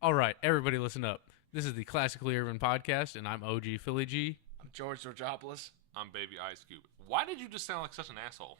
All right, everybody listen up. This is the Classically Urban Podcast, and I'm OG Philly G. I'm George Georgopoulos. I'm Baby Ice Cube. Why did you just sound like such an asshole?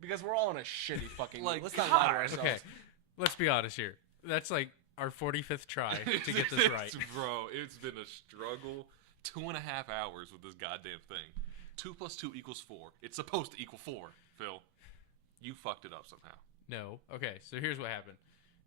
Because we're all in a shitty fucking Like, let's not lie to God. ourselves. Okay, let's be honest here. That's like our 45th try to get this right. Bro, it's been a struggle. 2.5 hours with this goddamn thing. 2 + 2 = 4. It's supposed to equal 4, Phil. You fucked it up somehow. No. Okay, so here's what happened.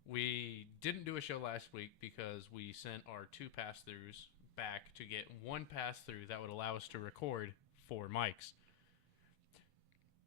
We didn't do a show last week because we sent our 2 pass-throughs back to get 1 pass-through that would allow us to record 4 mics.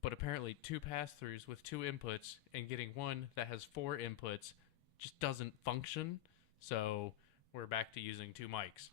But apparently 2 pass-throughs with 2 inputs and getting one that has 4 inputs just doesn't function. So we're back to using 2 mics.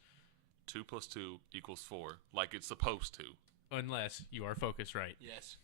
2 + 2 = 4, like it's supposed to. Unless you are focused right. Yes.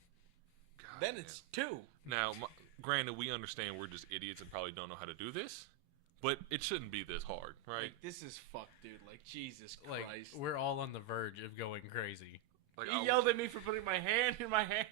God, Then man. it's 2. Now, granted, we understand we're just idiots and probably don't know how to do this, but it shouldn't be this hard, right? Like, this is fucked, dude. Like, Jesus Like, Christ. we're all on the verge of going crazy. Like, He yelled at me for putting my hand in my hand.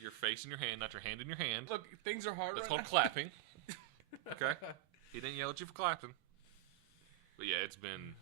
your face in your hand, not your hand in your hand. Look, things are hard That's right called now. clapping. Okay? He didn't yell at you for clapping. But yeah, it's been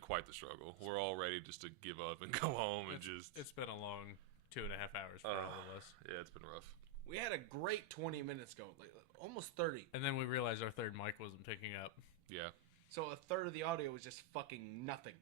quite the struggle. We're all ready just to give up and go home and just. It's been a long 2.5 hours for all of us. Yeah, it's been rough. We had a great 20 minutes go, like almost 30. And then we realized our third mic wasn't picking up. Yeah. So a third of the audio was just fucking nothing.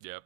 Yep.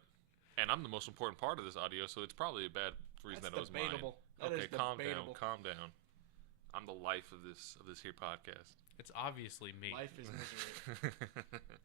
And I'm the most important part of this audio, so it's probably a bad reason That's that it was mine. debatable. That Okay, is calm debatable. down. Calm down. I'm the life of this here podcast. It's obviously me. Life is misery.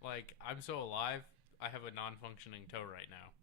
Like, I'm so alive, I have a non-functioning toe right now.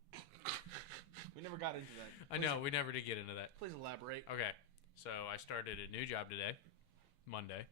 We never got into that. I know, we never did get into that. Please elaborate. Okay, so I started a new job today, Monday.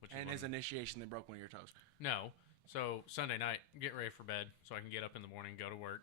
Which is And when- his initiation, they broke one of your toes. No. So Sunday night, get ready for bed so I can get up in the morning, go to work,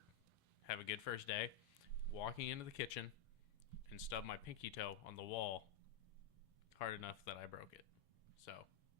have a good first day. Walking into the kitchen and stub my pinky toe on the wall hard enough that I broke it. So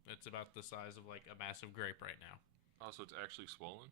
it's about the size of like a massive grape right now. Oh, so it's actually swollen?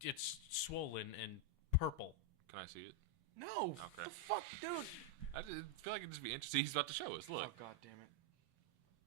It's swollen and purple. Can I see it? No. Okay. The fuck, dude. I feel like it'd just be interesting. He's about to show us. Look. Oh, god damn it.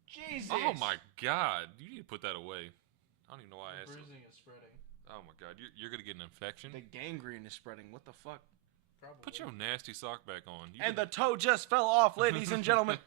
Jesus. Oh my god. You need to put that away. I don't even know why I asked. Bruising is spreading. Oh my god. You're going to get an infection. The gangrene is spreading. What the fuck? Probably. Put your nasty sock back on. And the toe just fell off, ladies and gentlemen.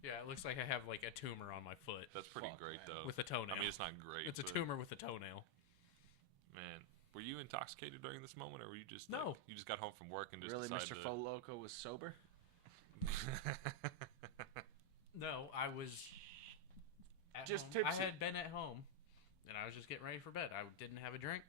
Yeah, it looks like I have like a tumor on my foot That's pretty Fuck, great, man. though. with a toenail. I mean, it's not great. It's a but, tumor with a toenail. Man, were you intoxicated during this moment, or were you just No. Like, you just got home from work and just Really, decided Mr. to... Faux Loco was sober? No, I was at Just home. tipsy. I had been at home, and I was just getting ready for bed. I didn't have a drink.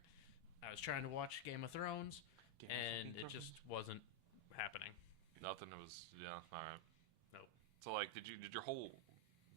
I was trying to watch Game of Thrones, and it just wasn't happening. Nothing. It was all right. Nope. So like, did your whole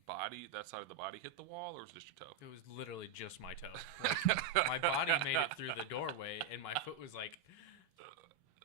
body, that side of the body, hit the wall, or was it just your toe? It was literally just my toe. Like, my body made it through the doorway, and my foot was like,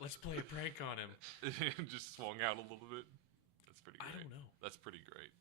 let's play a prank on him. It just swung out a little bit. That's pretty I great. don't know. That's pretty great.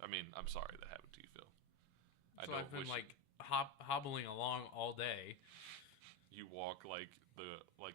I mean, I'm sorry that happened to you, Phil. So I've been like hobbling along all day. You walk like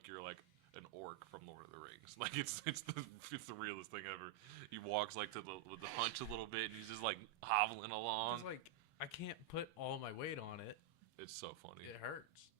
you're like an orc from Lord of the Rings. Like it's the realest thing ever. He walks like with the hunch a little bit, and he's just like hobbling along. It's like I can't put all my weight on it. It's so funny. It hurts.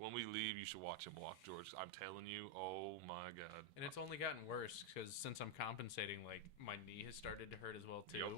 When we leave, you should watch him walk, George. I'm telling you, oh my god. And it's only gotten worse because since I'm compensating, like my knee has started to hurt as well too. Yep.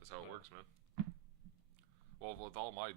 That's how it works, man. Well, with all my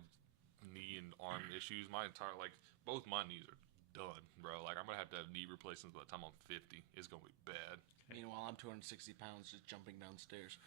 knee and arm issues, both my knees are done, bro. Like I'm gonna have to have knee replacements by the time I'm 50. It's gonna be bad. Meanwhile, I'm 260 pounds just jumping downstairs.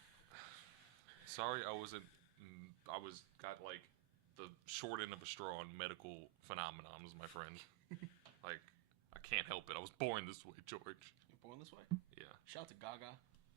Sorry, I got like the short end of a straw on medical phenomenons, my friend. Like I can't help it. I was born this way, George. You're born this way? Yeah. Shout out to Gaga.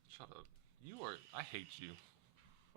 Shut up. I hate you.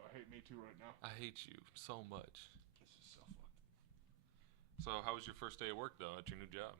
I hate me too right now. I hate you so much. This is so fucked. So, how was your first day of work, though, at your new job?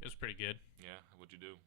It was pretty good. Yeah, what'd you do?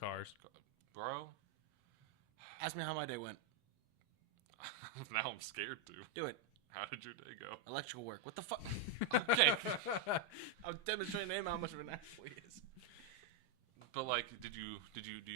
Cars. Bro, Ask me how my day went. now I'm scared to. Do it. How did your day go? Electrical work. What the fuck? Okay. I was demonstrating to him how much of an athlete he is. But, like, do you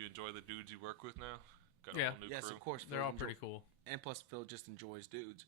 enjoy the dudes you work with now? Got a Yeah. whole new Yes, crew? of course. They're Phil all pretty cool. And plus, Phil just enjoys dudes.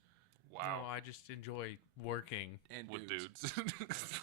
Wow. No, I just enjoy working. And With dudes. dudes.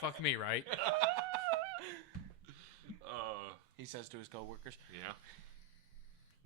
Fuck me, right? He says to his coworkers. Yeah.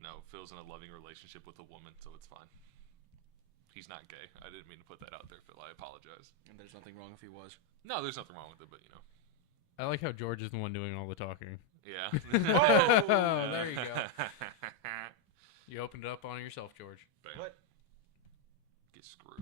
No, Phil's in a loving relationship with a woman, so it's fine. He's not gay. I didn't mean to put that out there, Phil. I apologize. And there's nothing wrong if he was. No, there's nothing wrong with it, but you know. I like how George is the one doing all the talking. Yeah. Oh, there you go. You opened it up on yourself, George. Bam. What? Get screwed.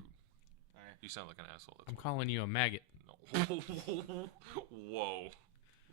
Alright. You sound like an asshole. That's I'm what- calling you a maggot. No. Whoa.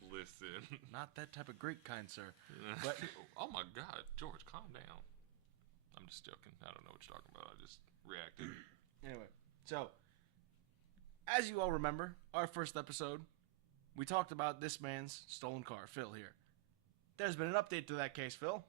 Listen. Not that type of Greek, kind sir. But- Oh my God, George, calm down. I'm just joking. I don't know what you're talking about. I just reacted. Anyway, so as you all remember, our first episode, we talked about this man's stolen car, Phil here. There's been an update to that case, Phil.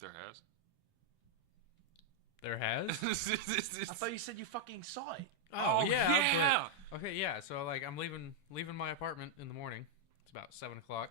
There has. There has? I thought you said you fucking saw it. Oh, yeah. yeah. but- okay, yeah. So like, I'm leaving my apartment in the morning. It's about 7 o'clock.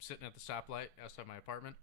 Sitting at the stoplight outside my apartment,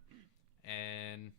and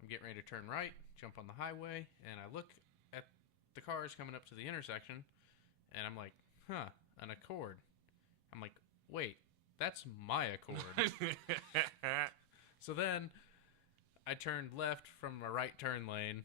I'm getting ready to turn right, jump on the highway, and I look at the cars coming up to the intersection, and I'm like, huh, an Accord. I'm like, wait, that's my Accord. So then I turned left from a right turn lane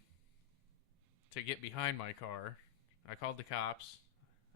to get behind my car. I called the cops.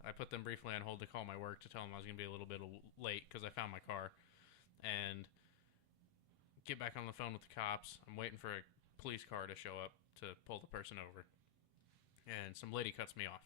I put them briefly on hold to call my work to tell them I was going to be a little bit late because I found my car. And get back on the phone with the cops. I'm waiting for a police car to show up to pull the person over. And some lady cuts me off.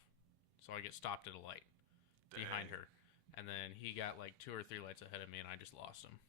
So I get stopped at a light behind her. And then he got like 2 or 3 lights ahead of me, and I just lost him.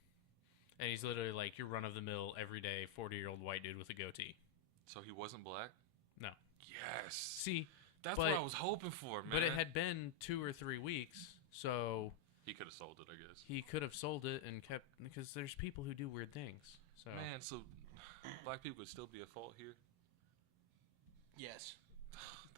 And he's literally like your run-of-the-mill, everyday 40-year-old white dude with a goatee. So he wasn't black? No. Yes. See, That's but- what I was hoping for, man. but it had been 2 or 3 weeks, so He could have sold it, I guess. he could have sold it and kept... Because there's people who do weird things. So Man, so black people could still be at fault here? Yes.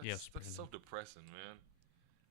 That's so Brandon. depressing, man.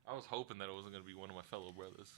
I was hoping that it wasn't going to be one of my fellow brothers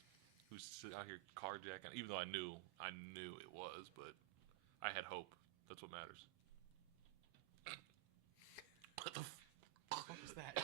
who's out here carjacking. Even though I knew it was, but I had hope. That's what matters. What the What was that?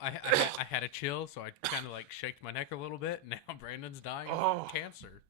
I had a chill, so I kind of like shaked my neck a little bit. And now Brandon's dying of cancer.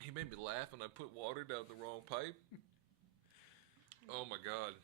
He made me laugh and I put water down the wrong pipe. Oh my God.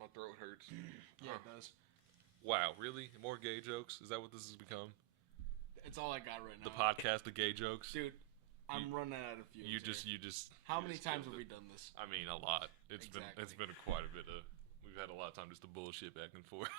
My throat hurts. Yeah, it does. Wow, really? More gay jokes? Is that what this has become? It's all I got right now. The podcast of gay jokes? Dude, I'm running out of fumes. You here. just How you many just times killed have we it. done this? I mean, a lot. It's Exactly. been quite a bit of. We've had a lot of time just to bullshit back and forth.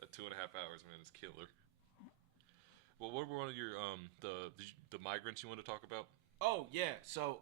That 2.5 hours, man, is killer. Well, what were one of your the migrants you want to talk about? Oh yeah, so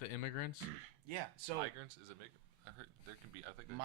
The immigrants. yeah, so Migrants? Is it migrant? I heard there can be. I think there-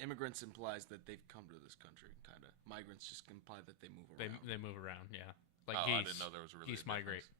immigrants implies that they've come to this country, kind of. Migrants just imply that they move around. They move around, yeah. Like oh, geese. I didn't know there was really Geese a migrate. difference.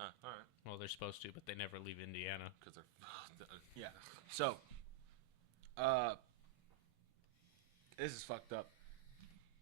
All right, Well, they're supposed to, but they never leave Indiana. because they're. Yeah. So, this is fucked up.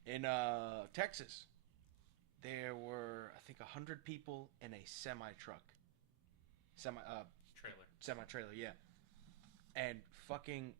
In Texas, there were I think 100 people in a semi truck. Trailer. Semi trailer, yeah. And fucking,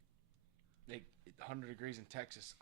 like 100 degrees in Texas,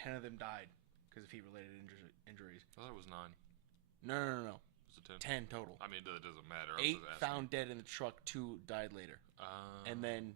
10 of them died because of heat-related injuries. I thought it was 9. No. Was it 10? 10 total. I mean, it doesn't matter. I was 8 just asking. found dead in the truck, 2 died later. And then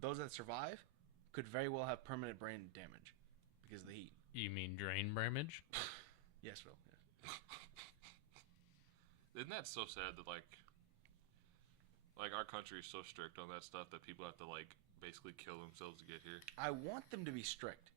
those that survive could very well have permanent brain damage because of the heat. You mean drain damage? Yes, Phil. Yeah. Isn't that so sad that like our country is so strict on that stuff that people have to like basically kill themselves to get here? I want them to be strict.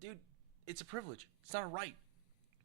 Dude, it's a privilege. It's not a right.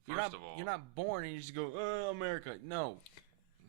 First of all, you're not born and you just go, oh, America. No,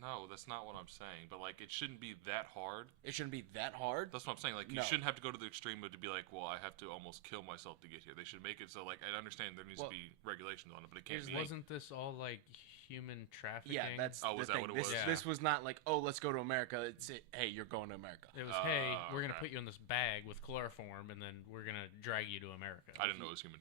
no, that's not what I'm saying. But like, it shouldn't be that hard. it shouldn't be that hard. That's what I'm saying. Like, you No. shouldn't have to go to the extreme of to be like, well, I have to almost kill myself to get here. They should make it so like I understand there needs Well, to be regulations on it, but it can't here's be. Wasn't this all like human trafficking? Yeah, that's Oh, the was that thing. what it was? This was not like, oh, let's go to America. It's hey, you're going to America. It was, hey, we're gonna okay. put you in this bag with chloroform, and then we're gonna drag you to America. I didn't know it was human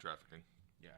trafficking. Yeah.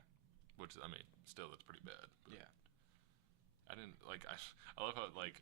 Which I mean, still that's pretty bad. But Yeah. I didn't like. I love how like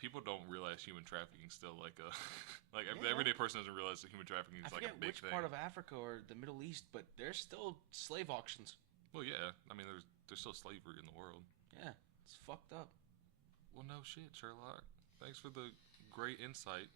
people don't realize human trafficking is still like a like Yeah. the everyday person doesn't realize that human trafficking is I like forget a big which thing. part of Africa or the Middle East, but there's still slave auctions. Well, yeah. I mean, there's still slavery in the world. Yeah, it's fucked up. Well, no shit, Sherlock. Thanks for the great insight.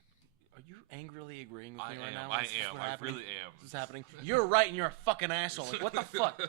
Are you angrily agreeing with I me right am. now? I Is this am. what's I happening? really am. This is happening. You're right, and you're a fucking asshole. Like, what the fuck?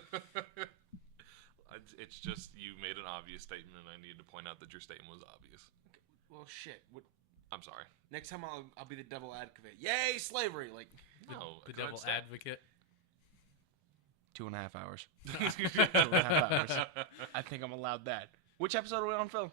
It's just you made an obvious statement, and I needed to point out that your statement was obvious. Well, shit. I'm sorry. Next time I'll be the devil advocate. Yay, slavery! Like No, The 'cause devil I'd advocate. 2.5 hours. 2.5 hours. I think I'm allowed that. Which episode are we on, Phil?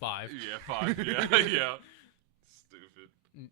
5. Yeah, 5. Yeah, yeah. Stupid.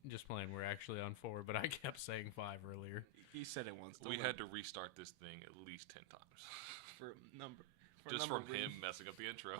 Just playing. We're actually on 4, but I kept saying 5 earlier. He said it once. We had to restart this thing at least 10 times. for number. For Just number from him messing up the intro.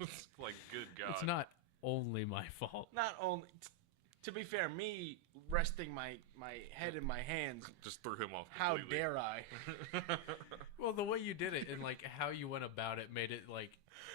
It's like, good God. It's not only my fault. Not only. To be fair, me resting my head in my hands. Just threw him off How completely. dare I? Well, the way you did it and like how you went about it made it like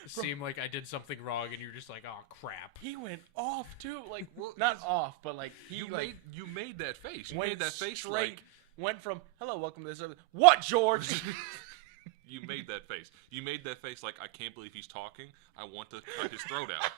seem like I did something wrong, and you're just like, oh crap. He went off too. Like Well, not 'cause off, but like he You like made that face. You went made that face straight. like Went from hello, welcome to this. What, George? you made that face. You made that face like I can't believe he's talking. I want to cut his throat out.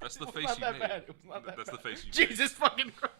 That's the It was face not you that made. bad. It was not that That's bad. the face you made. Jesus fucking Christ.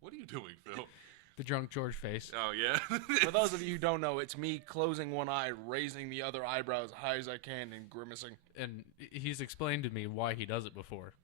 What are you doing, Phil? The drunk George face. Oh yeah. For those of you who don't know, it's me closing one eye, raising the other eyebrow as high as I can, and grimacing. And he's explained to me why he does it before.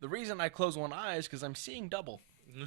The reason I close one eye is because I'm seeing double. You're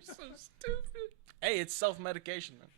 so stupid. Hey, it's self-medication, man.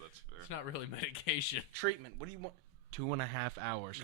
That's fair. It's not really medication. Treatment. What do you want? 2.5 hours.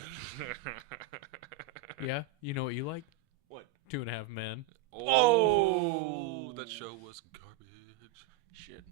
Yeah? You know what you like? What? 2.5 Men. Oh! That show was garbage. Shit.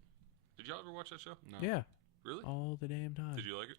Did y'all ever watch that show? No. Yeah. Really? All the damn time. Did you like it?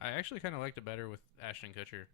I actually kind of liked it better with Ashton Kutcher.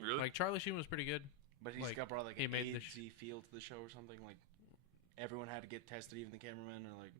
Really? Like, Charlie Sheen was pretty good. But he's Like, got brought like he an made the AIDS-y feel to the show or something. Like everyone had to get tested, even the cameraman, or like.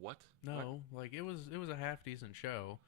What? No, like it was a half decent show,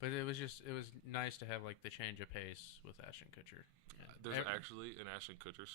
but it was nice to have like the change of pace with Ashton Kutcher. Yeah. There's actually an Ashton Kutcher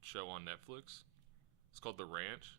show on Netflix. It's called The Ranch.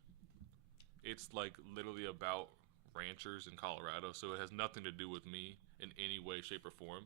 It's like literally about ranchers in Colorado, so it has nothing to do with me in any way, shape, or form.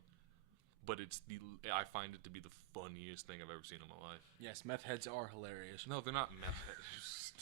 But I find it to be the funniest thing I've ever seen in my life. Yes, meth heads are hilarious. No, they're not meth heads.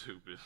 They're stupid.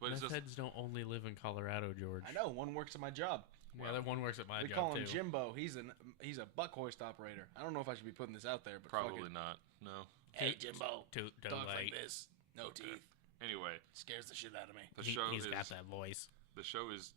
But Meth it's just heads don't only live in Colorado, George. I know one works at my job. Yeah, that one works at my We job call him too. Jimbo. He's a buck hoist operator. I don't know if I should be putting this out there, but fuck probably it. not. No. Hey Jimbo, Don't talk like like. this. No teeth. Anyway, Scares the shit out of me. the show He's is got that voice. the show is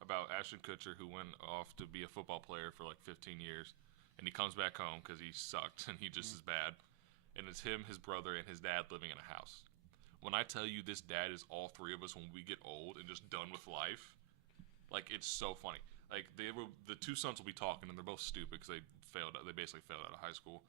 about Ashton Kutcher, who went off to be a football player for like 15 years, and he comes back home because he sucked and he just is bad. And it's him, his brother, and his dad living in a house. When I tell you this dad is all three of us when we get old and just done with life, like it's so funny. Like the two sons will be talking and they're both stupid because they basically failed out of high school,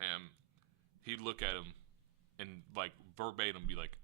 and he'd look at him and like verbatim be like,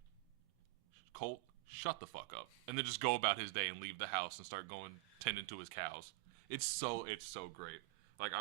Colt, shut the fuck up, and then just go about his day and leave the house and start going tending to his cows. It's so great. Like I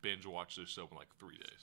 binge watched this show in like 3 days.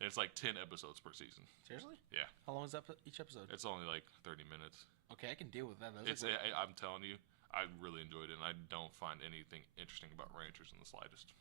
And it's like 10 episodes per season. Seriously? Yeah. How long is that each episode? It's only like 30 minutes. Okay, I can deal with that. I'm telling you, I really enjoyed it, and I don't find anything interesting about ranchers in the slightest.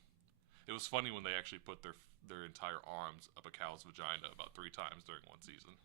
It was funny when they actually put their entire arms up a cow's vagina about 3 times during one season.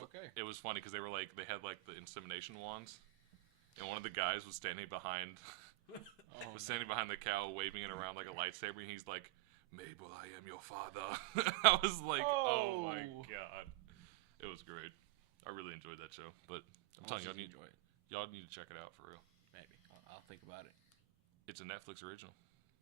Okay. It was funny because they had like the insemination wands, and one of the guys was standing behind the cow, waving it around like a lightsaber, and he's like, Mabel, I am your father. I was like, oh my god. It was great. I really enjoyed that show. But I'm telling you, y'all need to check it out for real. Maybe. I'll think about it. It's a Netflix original.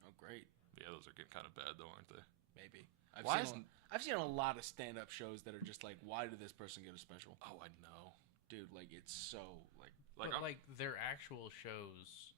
Oh, great. Yeah, those are getting kind of bad though, aren't they? Maybe. Why I've seen a lot of stand-up shows that are just like, why did this person get a special? Oh, I know. Dude, like, it's so, like... Like, But, like their actual shows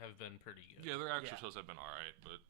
have been pretty good. yeah, their actual Yeah. shows have been alright, but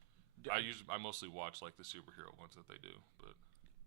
I mostly watch like the superhero ones that they do. But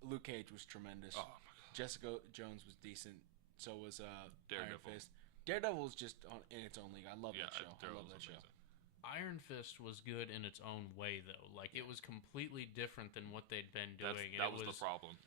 Luke Cage was tremendous. oh my god, Jessica Jones was decent. So was Iron Daredevil. Fist. Daredevil is just in its own league. I love that show. I love Daredevil's that show. amazing. Iron Fist was good in its own way, though. Like, it was completely different than what they'd been doing. That was the problem.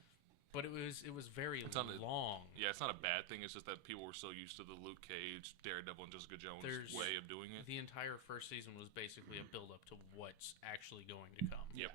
But it was very long. Yeah, it's not a bad thing. It's just that people were so used to the Luke Cage, Daredevil, and Jessica Jones way of doing it. The entire first season was basically a build-up to what's actually going to come. Yep.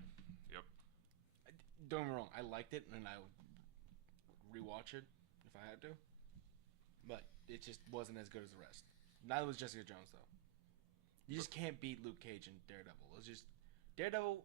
Don't get me wrong, I liked it, and I would rewatch it if I had to. But it just wasn't as good as the rest. Neither was Jessica Jones, though. You just can't beat Luke Cage and Daredevil. It was just Daredevil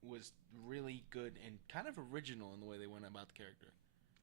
was really good and kind of original in the way they went about the character.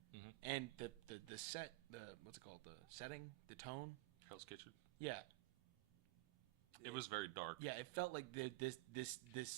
Mm-hmm. And the set, what's it called? The setting, the tone. Hell's Kitchen. Yeah. It was very dark. Yeah, it felt like this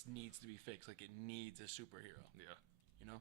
needs to be fixed. Like it needs a superhero. Yeah. You know.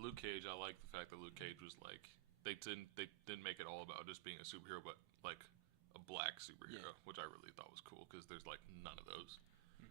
Luke Cage. I like the fact that Luke Cage was like they didn't make it all about just being a superhero, but like a black superhero, which I really thought was cool because there's like none of those.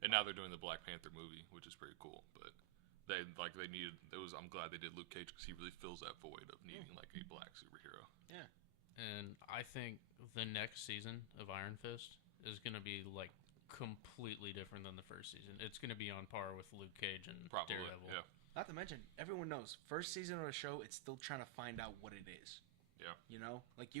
And now they're doing the Black Panther movie, which is pretty cool. But they needed. I'm glad they did Luke Cage because he really fills that void of needing like a black superhero. Yeah. And I think the next season of Iron Fist is going to be like completely different than the first season. It's going to be on par with Luke Cage and Daredevil. Yeah. Not to mention, everyone knows first season of a show, it's still trying to find out what it is. Yeah. You know, like you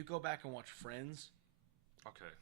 go back and watch Friends. Okay.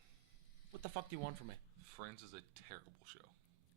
What the fuck do you want from me? Friends is a terrible show.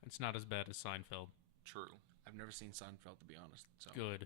It's not as bad as Seinfeld. True. I've never seen Seinfeld, to be honest. So. Good.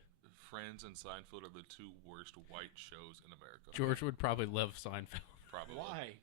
Friends and Seinfeld are the two worst white shows in America. George would probably love Seinfeld. Probably. Why?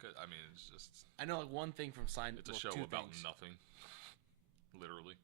Cause, I mean, it's just... I know like one thing from Seinfeld. It's a show about nothing. Literally.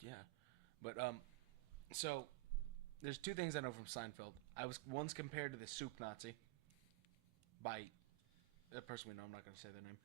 Yeah. But, so, there's two things I know from Seinfeld. I was once compared to the Soup Nazi by a person we know. I'm not going to say their name.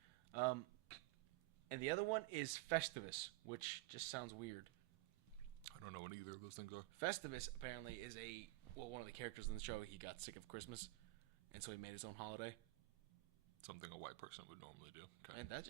And the other one is Festivus, which just sounds weird. I don't know what either of those things are. Festivus apparently is one of the characters in the show. He got sick of Christmas, and so he made his own holiday. Something a white person would normally do. Okay. And that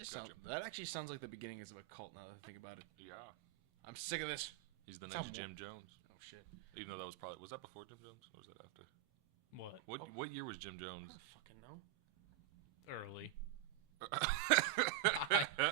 actually sounds like the beginnings of a cult now that I think about it. Yeah. I'm sick of this. He's the next Jim Jones. Oh shit. Even though was that before Jim Jones or was that after? What? What year was Jim Jones? I don't fucking know. Early.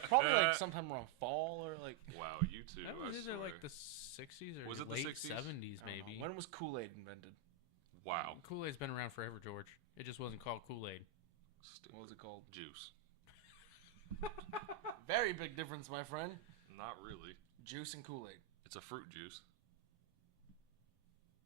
Probably like sometime around fall or like. Wow, you two. That was either like the 60s or was it late the 60s? 70s, maybe. When was Kool-Aid invented? Wow. Kool-Aid's been around forever, George. It just wasn't called Kool-Aid. Stupid. What was it called? Juice. Very big difference, my friend. Not really. Juice and Kool-Aid. It's a fruit juice.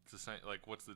It's the same. Like, what's the?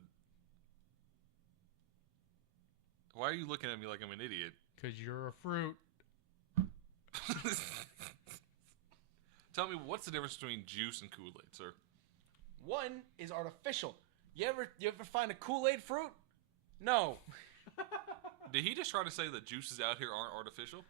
Why are you looking at me like I'm an idiot? Because you're a fruit. Tell me, what's the difference between juice and Kool-Aid, sir? One is artificial. You ever find a Kool-Aid fruit? No. Did he just try to say that juices out here aren't artificial?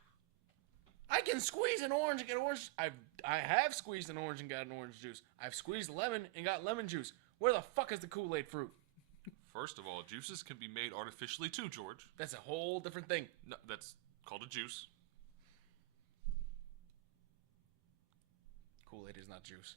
I can squeeze an orange and get orange. I have squeezed an orange and got an orange juice. I've squeezed a lemon and got lemon juice. Where the fuck is the Kool-Aid fruit? First of all, juices can be made artificially too, George. That's a whole different thing. No, that's called a juice. Kool-Aid is not juice.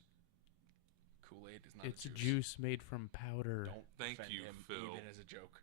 Kool-Aid is not It's juice. juice made from powder. Don't Thank defend you, him Phil. even as a joke.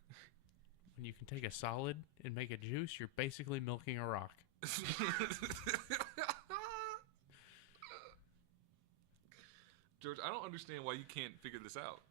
When you can take a solid and make a juice, you're basically milking a rock. George, I don't understand why you can't figure this out.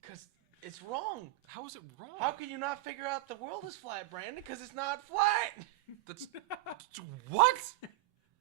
Because it's wrong. How is it wrong? How can you not figure out the world is flat, Brandon? Because it's not flat. That's what?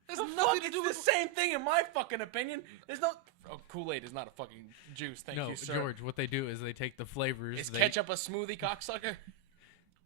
Has The nothing fuck, to do it's with the same thing in my fucking opinion. There's no... Oh, Kool-Aid is not a fucking juice. Thank no, you, sir. George, what they do is they take the flavors. Is ketchup a smoothie, cocksucker?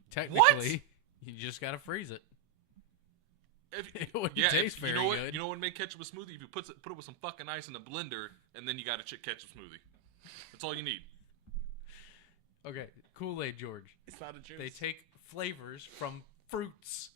Technically, you just gotta freeze it. It wouldn't taste very you know what? good. You know what make ketchup a smoothie? If you put it with some fucking ice in a blender, and then you got a ketchup smoothie. That's all you need. Okay, Kool-Aid, George. It's not a juice. They take flavors from fruits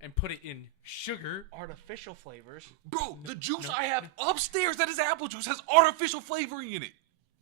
and put it in sugar. Artificial flavors. Bro, the juice I have upstairs that is apple juice has artificial flavoring in it.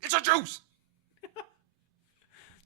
It's a juice.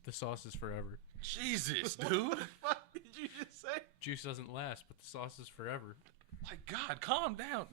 The sauce is forever. Jesus, dude. What the fuck did you just say? Juice doesn't last, but the sauce is forever. My God, calm down.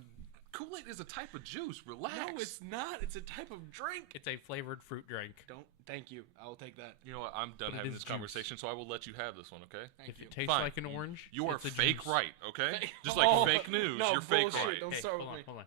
Kool-Aid is a type of juice. Relax. No, it's not. It's a type of drink. It's a flavored fruit drink. Don't. Thank you. I will take that. You know what? I'm done But it having is this juice. conversation, so I will let you have this one, okay? Thank If you. it tastes Fine. like an orange, You are it's a fake juice. right, okay? Fake- Just like Oh, fake news, no, you're fake bullshit. right. Don't Hey, start hold with on, me. hold on.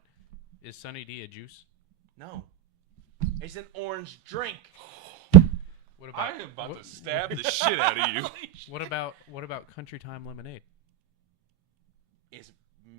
Is Sunny D a juice? No. It's an orange drink. What I about am about what, to stab the shit out of you. What about Country Time lemonade? It's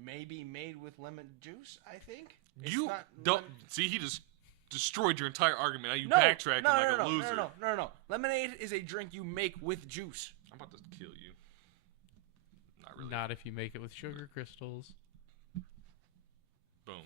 maybe made with lemon juice, I think. It's You not don't see. He just destroyed your entire argument. Now you No, backtracking no, like no, a loser. No. Lemonade is a drink you make with juice. I'm about to kill you. Not really. Not if you make it with sugar crystals. Boom.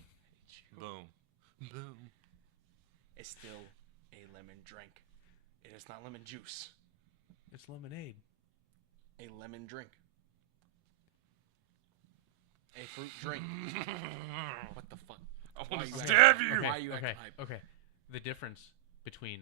Boom. Boom. It's still a lemon drink. It is not lemon juice. It's lemonade. A lemon drink. A fruit drink. What the fuck? I Why want you to acting- stab you. Why are you acting okay, hype? okay. The difference between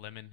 lemon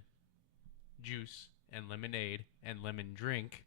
juice and lemonade and lemon drink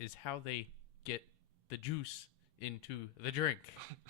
is how they get the juice into the drink.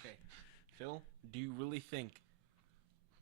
Okay. Phil, do you really think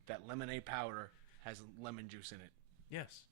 that lemonade powder has lemon juice in it? Yes.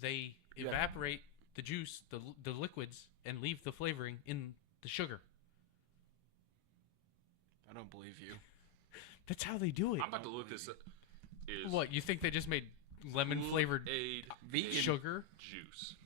They Yeah. evaporate the juice, the liquids, and leave the flavoring in the sugar. I don't believe you. That's how they do it. I'm about to look this up. Is What, you think they just made lemon flavored Kool-Aid Vegan. sugar? juice?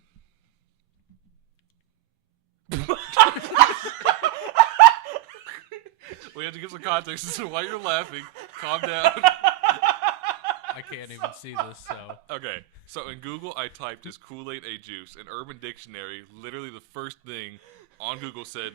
We have to give some context as to why you're laughing. Calm down. I can't even see this, so. Okay, so in Google, I typed "is Kool-Aid a juice?" In Urban Dictionary, literally the first thing on Google said,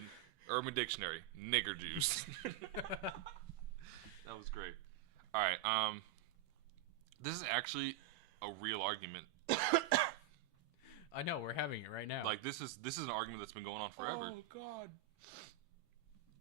"Urban Dictionary, nigger juice." That was great. All right, this is actually a real argument. I know, we're having it right now. Like this is an argument that's been going on forever. Oh God,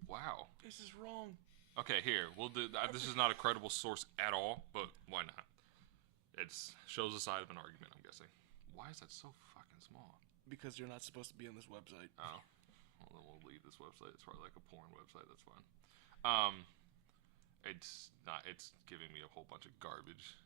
Wow. this is wrong. Okay, here. We'll do. This is not a credible source at all, but why not? It shows a side of an argument, I'm guessing. Why is that so fucking small? Because you're not supposed to be on this website. Oh, well then we'll leave this website. It's probably like a porn website. That's fine. It's not. It's giving me a whole bunch of garbage.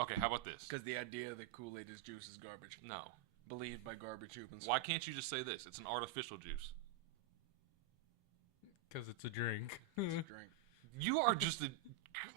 Okay, how about this? Because the idea that Kool-Aid is juice is garbage. No. Believed by garbage humans. Why can't you just say this? It's an artificial juice. Because it's a drink. It's a drink. You are just a.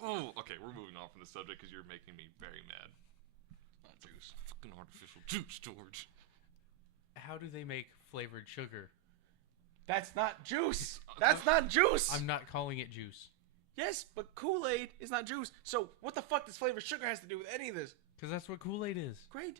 Oh, okay. We're moving on from the subject because you're making me very mad. Not juice. Fucking artificial juice, George. How do they make flavored sugar? That's not juice. That's not juice. I'm not calling it juice. Yes, but Kool-Aid is not juice. So what the fuck does flavored sugar has to do with any of this? Because that's what Kool-Aid is. Great.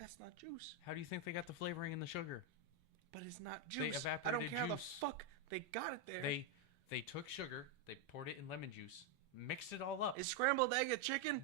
That's not juice. How do you think they got the flavoring in the sugar? But it's not They juice. I don't evaporated care how the juice. fuck they got it there. They took sugar, they poured it in lemon juice, mixed it all up. Is scrambled egg a chicken?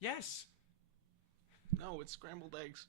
Yes. No, it's scrambled eggs.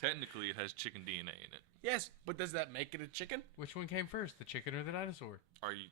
Technically, it has chicken DNA in it. Yes, but does that make it a chicken? Which one came first, the chicken or the dinosaur? Are you?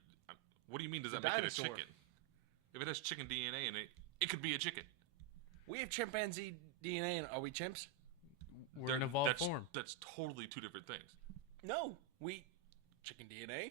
What do you mean? Does The that make dinosaur. it a chicken? If it has chicken DNA in it, it could be a chicken. We have chimpanzee DNA, and are we chimps? We're an evolved that's, form. That's totally two different things. No, we chicken DNA,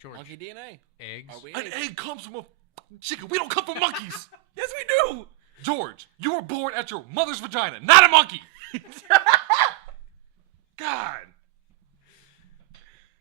George, monkey DNA. eggs. Are we? An egg comes from a chicken. We don't come from monkeys. Yes, we do. George, you were born at your mother's vagina, not a monkey. God.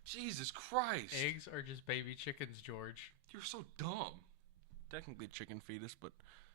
Jesus Christ. Eggs are just baby chickens, George. You're so dumb. Technically chicken fetus, but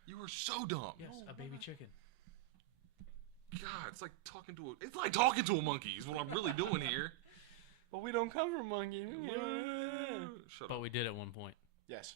You were so dumb. Yes, a baby chicken. God, it's like talking to a monkey is what I'm really doing here. we don't come from monkey. Shut But up. we did at one point. Yes,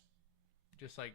Just like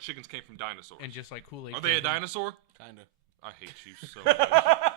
Chickens came from dinosaurs. and just like Kool-Aid. Are they came a from- dinosaur? kinda. I hate you so much.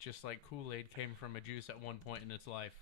Just like Kool-Aid came from a juice at one point in its life.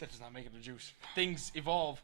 That does not make it a juice. Things evolve.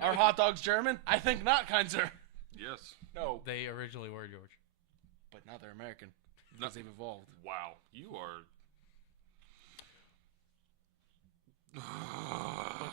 Are hot dogs German? I think not, kind sir. Yes. No, They originally were, George. but now they're American No- because they've evolved. Wow. You are.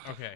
Okay.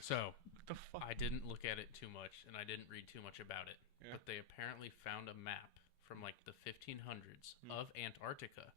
So The fuck? I didn't look at it too much, and I didn't read too much about it. Yeah. But they apparently found a map from like the 1500s Hmm. of Antarctica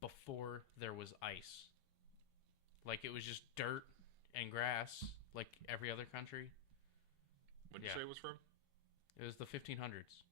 before there was ice. Like, it was just dirt and grass, like every other country. What did you say it was from? It was the 1500s.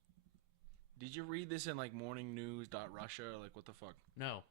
Did you read this in like morningnews.russia? Like, what the fuck? No.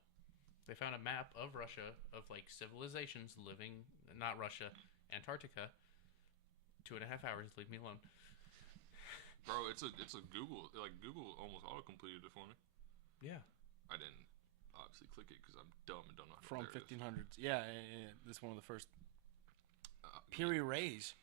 They found a map of Russia, of like civilizations living, not Russia, Antarctica. 2.5 hours, leave me alone. Bro, it's a Google, like Google almost auto-completed it for me. Yeah. I didn't obviously click it because I'm dumb and don't know how to From there it is. 1500s. Yeah. This is one of the first. Piri Reis.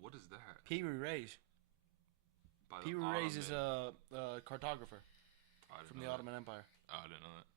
What is that? Piri Reis. By the Piri Reis is Ottoman- a cartographer I didn't from the know that. Ottoman Empire. Oh, I didn't know that.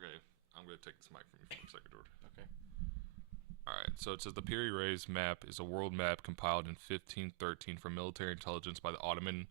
Okay, I'm going to take this mic from you for a second, Jordan. Okay. Alright, so it says the Piri Reis map is a world map compiled in 1513 for military intelligence by the Ottoman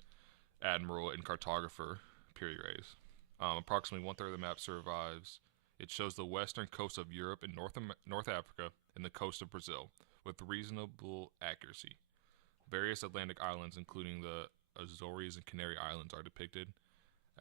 admiral and cartographer Piri Reis. Approximately one-third of the map survives. It shows the western coast of Europe and North Africa and the coast of Brazil with reasonable accuracy. Various Atlantic islands, including the Azores and Canary Islands, are depicted,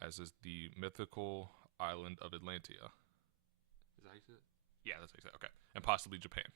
as is the mythical island of Atlantia. Is that how you say it? Yeah, that's how you say it. Okay. And possibly Japan.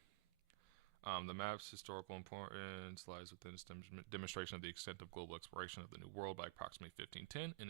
The map's historical importance lies within its demonstration of the extent of global exploration of the New World by approximately 1510, and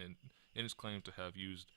in its claim to have used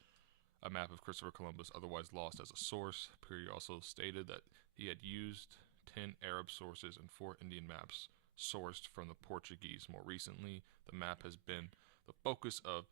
a map of Christopher Columbus, otherwise lost, as a source. Piri also stated that he had used 10 Arab sources and 4 Indian maps sourced from the Portuguese. More recently, the map has been the focus of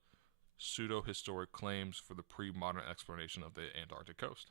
pseudo-historic claims for the pre-modern exploration of the Antarctic coast.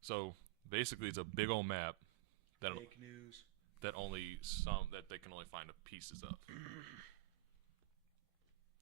So basically, it's a big old map that Fake news. that they can only find pieces of.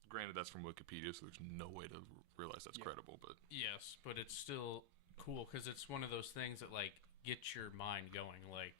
Granted, that's from Wikipedia, so there's no way to realize that's credible. But Yes, but it's still cool because it's one of those things that like gets your mind going. Like,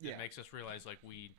it makes us realize like we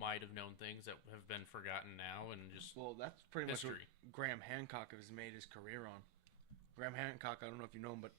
might have known things that have been forgotten now, and just Well, that's pretty history. much what Graham Hancock has made his career on. Graham Hancock, I don't know if you know him, but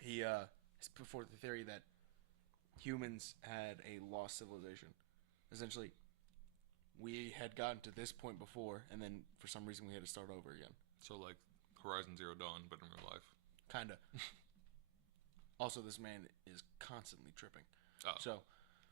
he has put forth the theory that humans had a lost civilization. Essentially, we had gotten to this point before, and then for some reason we had to start over again. so like Horizon Zero Dawn, but in real life. Kinda. Also, this man is constantly tripping. Oh, So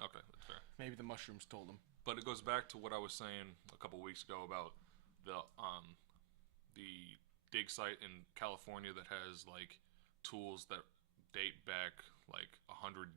okay, that's fair. maybe the mushrooms told him. But it goes back to what I was saying a couple weeks ago about the dig site in California that has like tools that date back like 100,000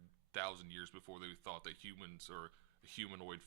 years before they thought that humans or humanoid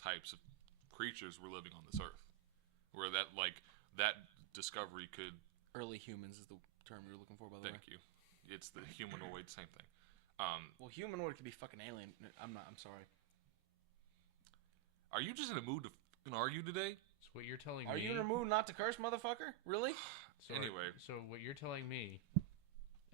types of creatures were living on this earth. Where that discovery could. Early humans is the term you're looking for, by the way. Thank you. It's the humanoid, same thing. Well, humanoid could be fucking alien. I'm not. I'm sorry. Are you just in a mood to fucking argue today? So what you're telling Are me? you in a mood not to curse, motherfucker? Really? So Anyway. so what you're telling me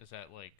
is that like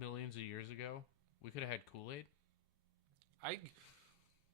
millions of years ago we could have had Kool-Aid.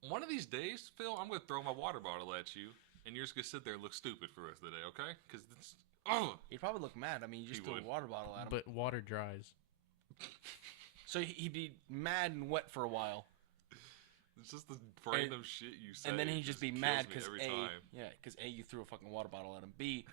One of these days, Phil, I'm gonna throw my water bottle at you, and you're just gonna sit there and look stupid for the rest of the day, okay? Because it's He'd probably look mad. I mean, you just He threw would. a water bottle at him. But water dries. So he'd be mad and wet for a while, It's just the random shit you say. and then he'd just be mad because because A, you threw a fucking water bottle at him. B,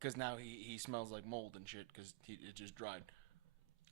because now he smells like mold and shit because it just dried.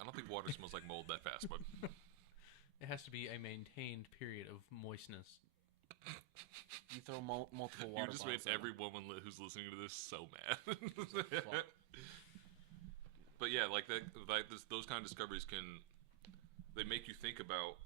I don't think water smells like mold that fast, but It has to be a maintained period of moistness. You throw multiple you water just bottles made at him. every woman who's listening to this so mad. Fuck. But yeah, like those kind of discoveries they make you think about,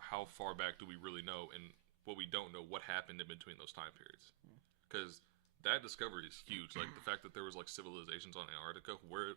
how far back do we really know, and what we don't know, what happened in between those time periods. Because that discovery is huge. Like the fact that there was like civilizations on Antarctica, where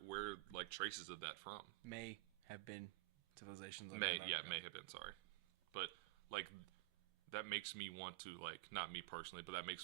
like traces of that from? May have been civilizations. On May Antarctica. have been, sorry, but like that makes me want to, like, not me personally, but that makes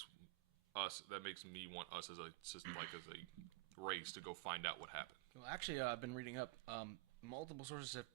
me want us as a system, like as a race, to go find out what happened. Well, actually, I've been reading up. Multiple sources have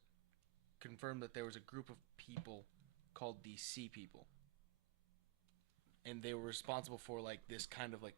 confirmed that there was a group of people called the Sea People, and they were responsible for like this kind of like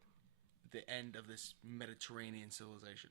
the end of this Mediterranean civilization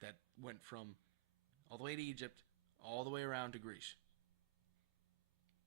that went from all the way to Egypt, all the way around to Greece.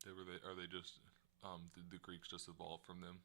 Are they just did the Greeks just evolve from them?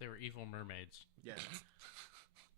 They were evil mermaids. Yeah.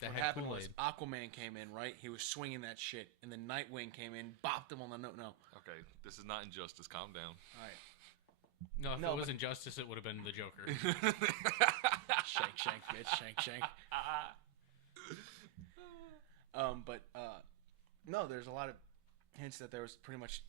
That what had happened was Kool-Aid. Aquaman came in, right? He was swinging that shit, and then Nightwing came in, bopped him on the no. Okay, this is not Injustice. Calm down. All right. No, if No, it was but- Injustice, it would have been the Joker. Shank, bitch, shank. But no, there's a lot of hints that there was pretty much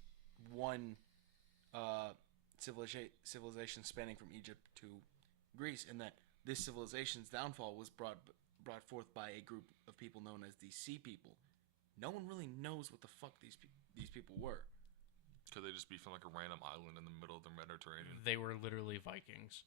one civilization spanning from Egypt to Greece, and that this civilization's downfall was brought forth by a group of people known as the Sea People. No one really knows what the fuck these people were. Could they just be from like a random island in the middle of the Mediterranean? They were literally Vikings.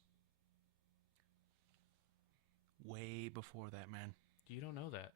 Way before that, man. You don't know that.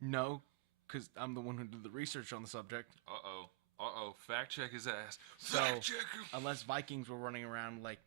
No, because I'm the one who did the research on the subject. Uh-oh. Fact check his ass. So, Fact check him. unless Vikings were running around like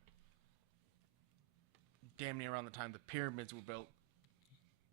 damn near around the time the pyramids were built.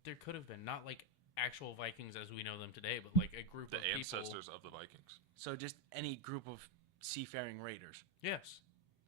There could have been. Not like actual Vikings as we know them today, but like a group The of people. ancestors of the Vikings. So just any group of seafaring raiders. Yes.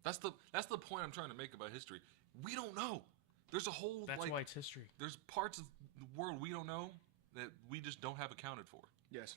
That's the point I'm trying to make about history. We don't know. There's a whole That's why it's history. there's parts of the world we don't know that we just don't have accounted for. Yes.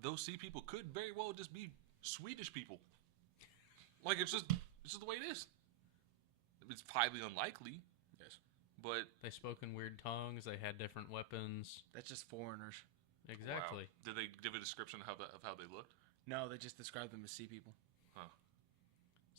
Those sea people could very well just be Swedish people. Like it's just the way it is. It's highly unlikely, Yes. but They spoke in weird tongues. They had different weapons. That's just foreigners. Exactly. wow. Did they give a description of how they looked? No, they just describe them as sea people.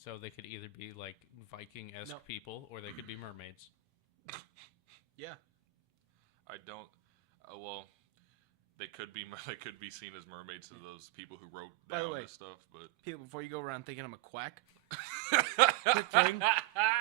So they could either be like Viking-esque No. people, or they could be mermaids. Yeah. I don't. Well, they could be seen as mermaids to those people who wrote By the down way, this stuff. But People, before you go around thinking I'm a quack, quick thing.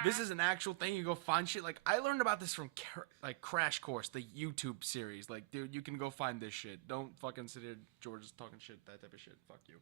This is an actual thing. You go find shit. Like, I learned about this from Crash Course, the YouTube series. Like, dude, you can go find this shit. Don't fucking sit here, George is talking shit, that type of shit. Fuck you.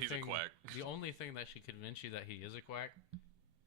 he's a quack. The only thing that should convince you that he is a quack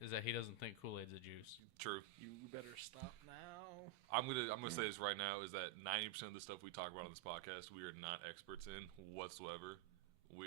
is that he doesn't think Kool-Aid's a juice. True. You better stop now. I'm gonna say this right now is that 90% of the stuff we talk about on this podcast we are not experts in whatsoever.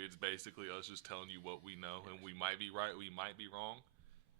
It's basically us just telling you what we know, and we might be right, we might be wrong.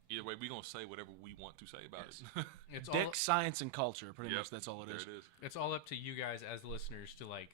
Either way, we're gonna say whatever we want to say about it. It's Dick, science, and culture. Pretty Yep, much that's all it is. There it is. It's all up to you guys as listeners to like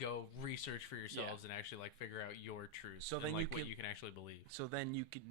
go research for yourselves and actually like figure out your truth. So and then like you what can- you can actually believe. So then you can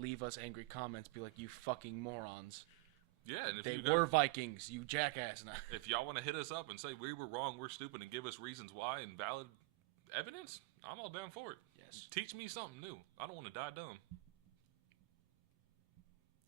leave us angry comments, be like, you fucking morons. Yeah, and if They you were Vikings, you jackass. if y'all want to hit us up and say we were wrong, we're stupid, and give us reasons why and valid evidence, I'm all down for it. Yes. Teach me something new. I don't want to die dumb.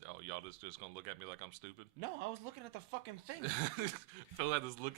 Oh, y'all just gonna look at me like I'm stupid? No, I was looking at the fucking thing. Phil had this look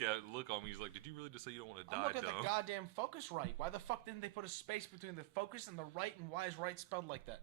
on me. He's like, "Did you really just say you don't want to I'm die looking at dumb?" the goddamn focus right. Why the fuck didn't they put a space between the focus and the right, and why is right spelled like that?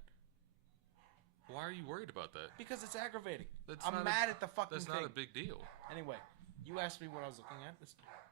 Why are you worried about that? Because it's aggravating. That's I'm not mad at the fucking That's thing. not a big deal. Anyway, you asked me what I was looking at.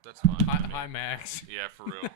That's fine. Hi, Max. Yeah, for real.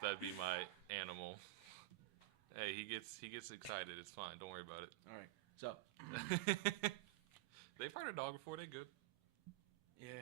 That'd be my animal. Hey, he gets excited. It's fine. Don't worry about it. All right. So, They've heard a dog before. They good. yeah.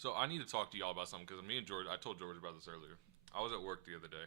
So I need to talk to y'all about something because me and George, I told George about this earlier. I was at work the other day,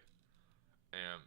and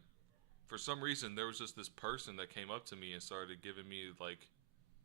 for some reason there was just this person that came up to me and started giving me like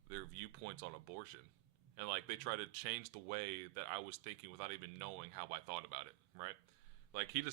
their viewpoints on abortion, and like they tried to change the way that I was thinking without even knowing how I thought about it. Right? Like it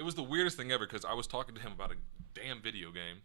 was the weirdest thing ever because I was talking to him about a damn video game,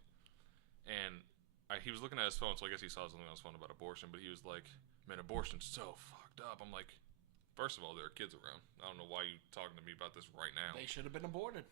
and he was looking at his phone, so I guess he saw something on his phone about abortion, but he was like, man, abortion's so fucked up. I'm like, first of all, there are kids around. I don't know why you talking to me about this right now. They should have been aborted.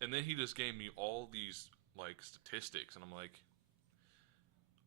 And then he just gave me all these, like, statistics, and I'm like,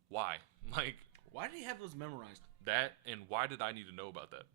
why? Like, Why did he have those memorized? that, and why did I need to know about that?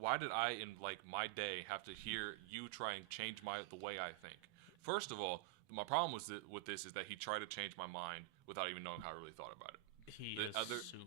Why did I, in, like, my day, have to hear you try and change the way I think? First of all, my problem with this is that he tried to change my mind without even knowing how I really thought about it. He The other- assumed.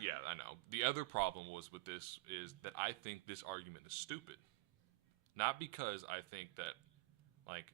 Yeah, I know. The other problem was with this is that I think this argument is stupid. Not because I think that, like,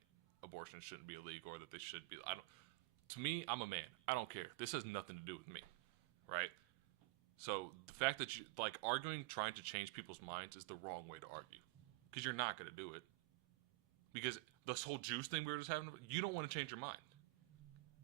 abortion shouldn't be illegal or that they should be. To me, I'm a man. I don't care. This has nothing to do with me, right? So the fact that you like arguing, trying to change people's minds is the wrong way to argue, because you're not going to do it. Because this whole juice thing we were just having, you don't want to change your mind.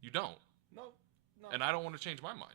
You don't, No. and I don't want to change my mind.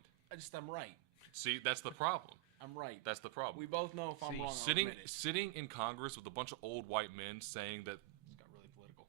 I'm right. See, that's the problem. I'm right. That's the problem. We both know if I'm wrong. Sitting in Congress with a bunch of old white men saying that Got really political.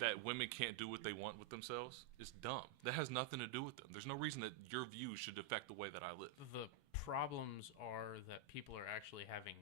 that women can't do what they want with themselves is dumb. That has nothing to do with them. There's no reason that your views should affect the way that I live. The problems are that people are actually having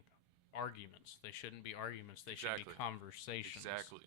arguments. They shouldn't be arguments. They should be conversations. Exactly.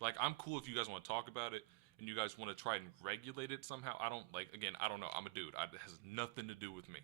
Like, I'm cool if you guys want to talk about it and you guys want to try and regulate it somehow. I don't know. I'm a dude. It has nothing to do with me.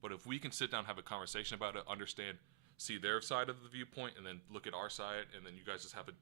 But if we can sit down, have a conversation about it, understand, see their side of the viewpoint, and then look at our side, and then you guys just have a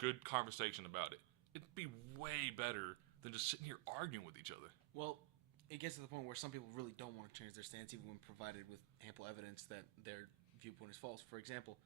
good conversation about it, it'd be way better than just sitting here arguing with each other. Well, it gets to the point where some people really don't want to change their stance, even when provided with ample evidence that their viewpoint is false. For example,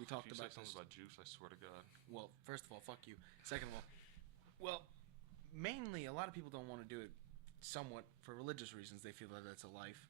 we talked if you about say something about juice, I swear to God. Well, first of all, fuck you. Second of all, mainly a lot of people don't want to do it somewhat for religious reasons. They feel that that's a life,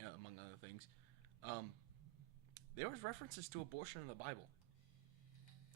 among other things. There was references to abortion in the Bible.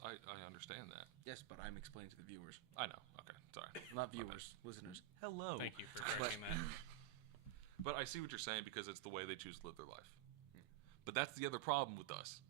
I understand that. Yes, but I'm explaining to the viewers. I know. Okay, sorry. Not viewers, listeners. Hello. Thank you for correcting that. But I see what you're saying because it's the way they choose to live their life. But that's the other problem with us.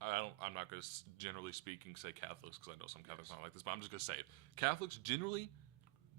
I'm not going to, generally speaking, say Catholics because I know some Catholics aren't like this, but I'm just going to say it. Catholics generally,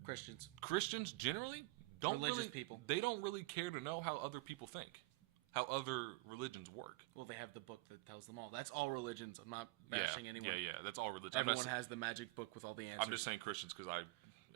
Christians generally don't religious really people. They don't really care to know how other people think, how other religions work. Well, they have the book that tells them all. That's all religions. I'm not bashing anyone. Yeah, that's all religions. Everyone has the magic book with all the answers. I'm just saying Christians because I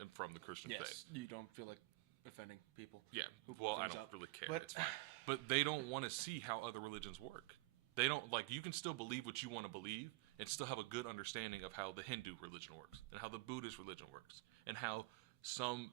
am from the Christian faith. You don't feel like offending people. Yeah, well, I don't really care. It's fine. But they don't want to see how other religions work. They don't, you can still believe what you want to believe and still have a good understanding of how the Hindu religion works and how the Buddhist religion works and how some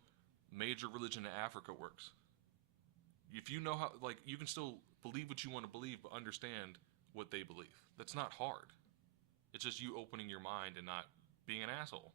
major religion in Africa works. If you know how, you can still believe what you want to believe but understand what they believe. That's not hard. It's just you opening your mind and not being an asshole.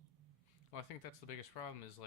Well, I think that's the biggest problem is,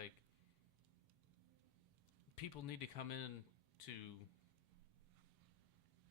people need to come in to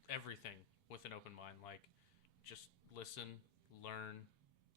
everything with an open mind. Just listen, learn,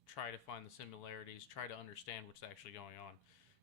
try to find the similarities, try to understand what's actually going on.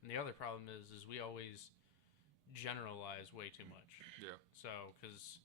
And the other problem is we always generalize way too much. Yeah. So, because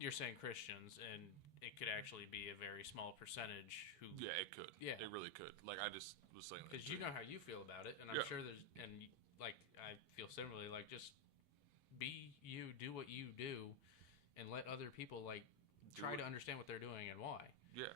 you're saying Christians, and it could actually be a very small percentage who... Yeah, it could. Yeah. It really could. I just was saying that. Because you know how you feel about it, and I'm sure there's... And, I feel similarly. Just be you, do what you do, and let other people, try to understand what they're doing and why. Yeah.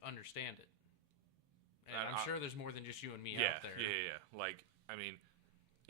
Understand it. And I'm sure there's more than just you and me out there. Yeah.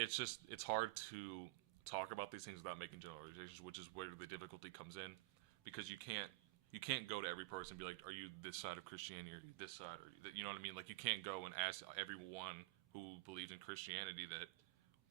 It's hard to talk about these things without making generalizations, which is where the difficulty comes in, because you can't go to every person and be like, are you this side of Christianity, or are you this side, or you know what I mean? You can't go and ask everyone who believes in Christianity that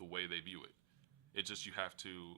the way they view it. It's just you have to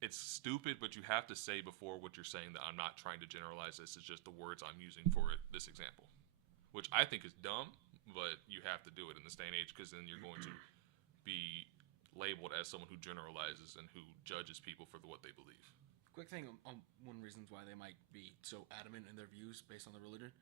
it's stupid, but you have to say before what you're saying that I'm not trying to generalize this. It's just the words I'm using for this example, which I think is dumb, but you have to do it in this day and age because then you're going to be labeled as someone who generalizes and who judges people for what they believe. Quick thing on one reasons why they might be so adamant in their views based on their religion.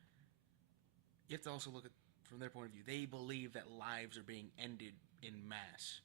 You have to also look at from their point of view. They believe that lives are being ended in mass.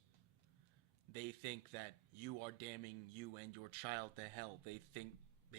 They think that you are damning you and your child to hell. They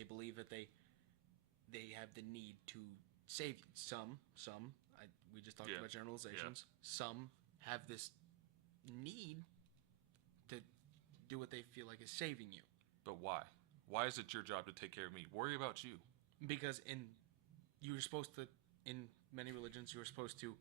believe that they have the need to save you. We just talked about generalizations. Yeah. Some have this need to do what they feel like is saving you. But why? Why is it your job to take care of me? Worry about you. Because in many religions, you are supposed to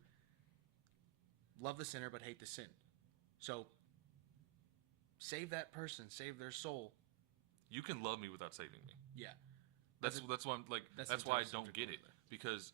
love the sinner but hate the sin. So, save that person, save their soul. You can love me without saving me. Yeah. That's why I'm that's why I don't get it. Because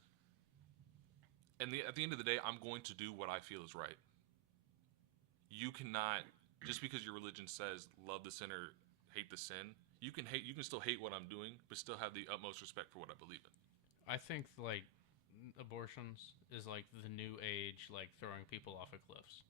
at the end of the day, I'm going to do what I feel is right. You cannot, just because your religion says love the sinner, hate the sin, you can still hate what I'm doing, but still have the utmost respect for what I believe in. I think abortions is the new age, throwing people off of cliffs.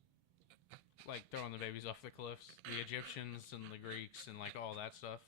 Throwing the babies off the cliffs. The Egyptians and the Greeks and all that stuff.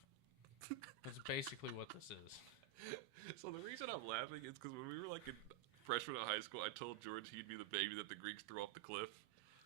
That's basically what this is. So the reason I'm laughing is because when we were in freshman in high school, I told George he'd be the baby that the Greeks threw off the cliff.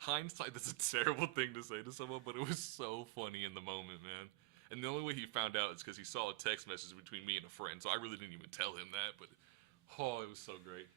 hindsight, that's a terrible thing to say to someone, but it was so funny in the moment, man. And the only way he found out is because he saw a text message between me and a friend, so I really didn't even tell him that, but it was so great.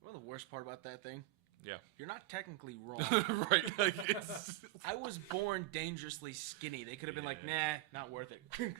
Well, the worst part about that thing, Yeah. you're not technically wrong. Right. Like, it's... I was born dangerously skinny. They could have been like, nah, not worth it. Yep,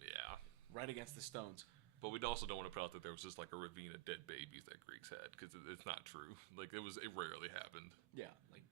yeah. Right against the stones. But we also don't want to put out that there was just like a ravine of dead babies that Greeks had, because it's not true. Like, it rarely happened. Yeah, like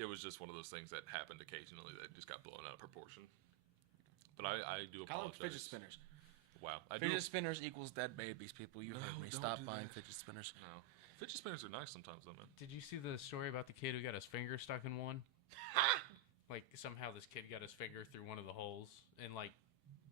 It was just one of those things that happened occasionally that just got blown out of proportion. But I do call them apologize. fidget spinners. Wow. Fidget spinners equals dead babies, people. You heard me. don't Stop do buying that. fidget spinners. No. Fidget spinners are nice sometimes, though, man. Did you see the story about the kid who got his finger stuck in one? Like, somehow this kid got his finger through one of the holes, and, like,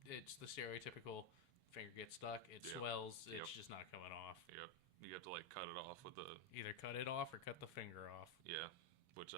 it's the stereotypical finger gets stuck, it Yep. swells, it's Yep. just not coming off. Yep. You have to, like, cut it off with the... Either cut it off or cut the finger off. Yeah. Which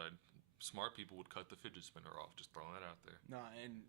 smart people would cut the fidget spinner off. Just throwing that out there. No, and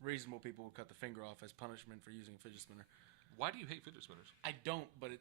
reasonable people would cut the finger off as punishment for using a fidget spinner. Why do you hate fidget spinners? I don't, but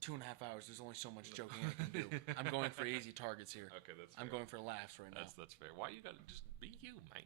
2.5 hours. There's only so much joking I can do. I'm going for easy targets here. Okay, that's fair. I'm going for laughs right now. That's fair. Why you gotta just be you, man?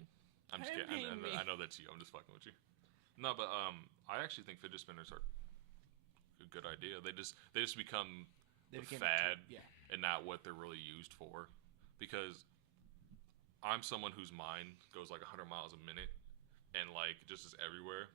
I'm just I'm kidding. being me. I know that's you. I'm just fucking with you. No, but I actually think fidget spinners are a good idea. They just become They the became fad yeah. and not what they're really used for. Because I'm someone whose mind goes like 100 miles a minute and like just is everywhere.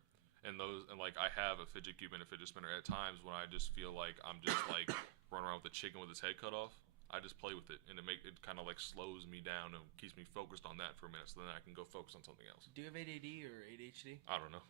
And like I have a fidget cube and a fidget spinner at times when I just feel like I'm just like running around with a chicken with his head cut off. I just play with it, and it kind of like slows me down and keeps me focused on that for a minute, so then I can go focus on something else. Do you have ADD or ADHD? I don't know.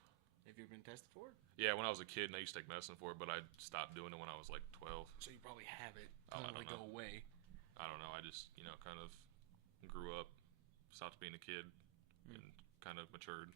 Have you been tested for it? Yeah, when I was a kid, and I used to take medicine for it, but I stopped doing it when I was like 12. So you probably have it. Oh, I Doesn't don't really go know. away. I don't know. I just kind of grew up, stopped being a kid, and kind of matured.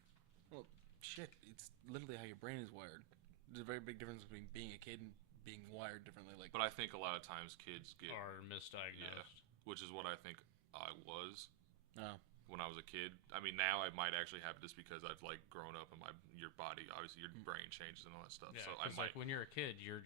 Well, shit. It's literally how your brain is wired. There's a very big difference between being a kid and being wired differently. Like, But I think a lot of times kids get, Are misdiagnosed. which is what I think I was. oh, When I was a kid. I mean, now I might actually have it just because I've like grown up and your body, obviously your brain changes and all that stuff. Yeah, So I because might. like when you're a kid, you're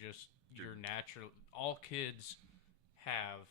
natural. All kids have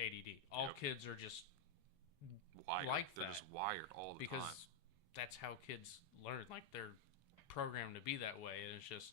ADD. All Yep. kids are just wired. like They're that. just wired all the because time. that's how kids learn. Like they're programmed to be that way, and it's just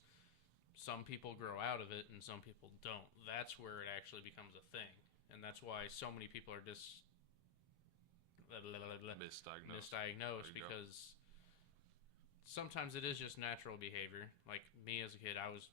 some people grow out of it and some people don't. That's where it actually becomes a thing, and that's why so many people are just Misdiagnosed. misdiagnosed There you go. because sometimes it is just natural behavior. Like me as a kid, I was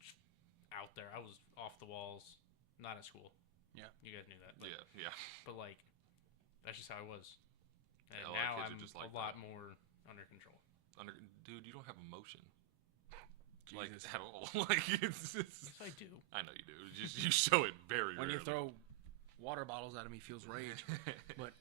out there. I was off the walls, not at school. Yeah. You guys knew that. But, Yeah. But like, that's just how I was. And Yeah, a lot of now kids I'm are just like a lot that. more under control. Dude, you don't have emotion. Jesus. Like at all. Like it's Yes, I do. I know you do. You show it very when you rarely. throw water bottles at me, feels rage. But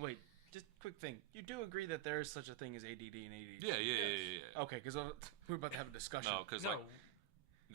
wait, just quick thing. You do agree that there is such a thing as ADD and ADHD? Yeah. Okay, because we're about to have a discussion. No, because No, like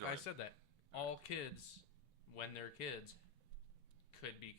go I ahead. said that all kids, when they're kids, could be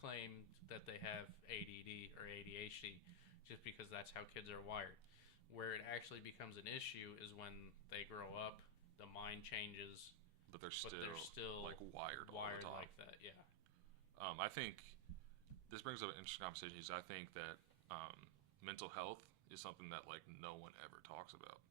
claimed that they have ADD or ADHD, just because that's how kids are wired. Where it actually becomes an issue is when they grow up, the mind changes, but they're but they're still like wired all wired the time. like that. Yeah. I think this brings up an interesting conversation. I think that mental health is something that like no one ever talks about,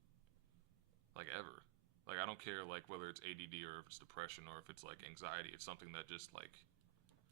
like ever. Like I don't care like whether it's ADD or if it's depression or if it's like anxiety. It's something that just like,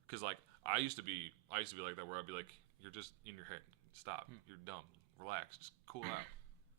because like I used to be like that where I'd be like, you're just in your head. Stop. You're dumb. Relax. Just cool out.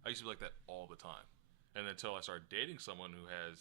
I used to be like that all the time, and until I started dating someone who has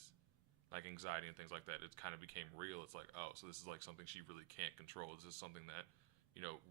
like anxiety and things like that, it kind of became real. It's like, oh, so this is like something she really can't control. This is something that,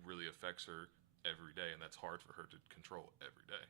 really affects her every day, and that's hard for her to control every day.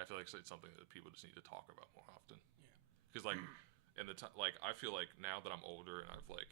I feel like it's something that people just need to talk about more often. Yeah. Because like, I feel like now that I'm older and I've like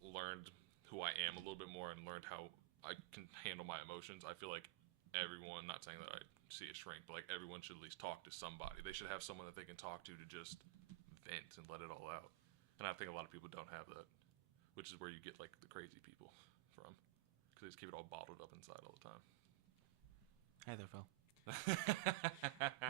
learned who I am a little bit more and learned how I can handle my emotions, I feel like everyone, not saying that I see a shrink, but like everyone should at least talk to somebody. They should have someone that they can talk to just vent and let it all out. And I think a lot of people don't have that, which is where you get like the crazy people from, because they just keep it all bottled up inside all the time. Hey there, Phil.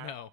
No.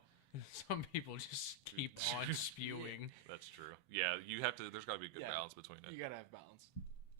Some people just keep on spewing. That's true. Yeah, you have to. There's got to be a good Yeah. balance between it. You gotta have balance.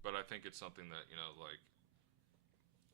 But I think it's something that like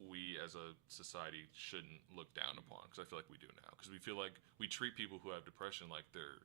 we as a society shouldn't look down upon, because I feel like we do now, because we feel like we treat people who have depression like they're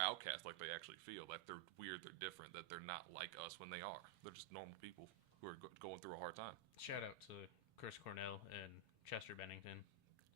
outcasts, like they actually feel like they're weird, they're different, that they're not like us when they are. They're just normal people who are going through a hard time. Shout out to Chris Cornell and Chester Bennington.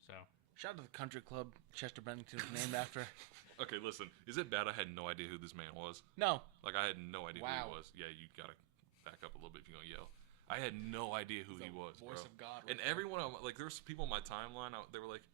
So Shout out to the country club Chester Bennington was named after. Okay, listen, is it bad I had no idea who this man was? No. Like, I had no idea who Wow. he was. Yeah, you gotta back up a little bit if you're gonna yell. I had no idea who he was, Voice bro. of God. And everyone, like, there was people on my timeline, they were like,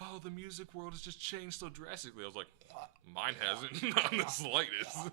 oh, the music world has just changed so drastically. I was like, mine hasn't, not in the slightest.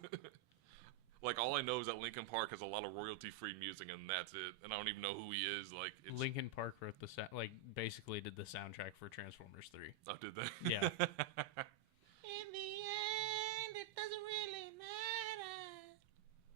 Like, all I know is that Linkin Park has a lot of royalty-free music, and that's it. And I don't even know who he is. Like, it's... Linkin Park wrote basically did the soundtrack for Transformers 3. Oh, did they? Yeah. In the end, it doesn't really matter.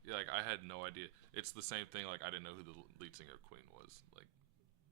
Yeah, like, I had no idea. It's the same thing, like, I didn't know who the lead singer of Queen was. Like,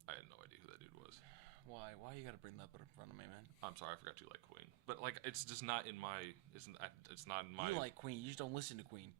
I had no idea who that dude was. Why? Why you gotta bring that up in front of me, man? I'm sorry, I forgot you like Queen. But, like, it's just not in my... It's not in my... You like Queen. You just don't listen to Queen.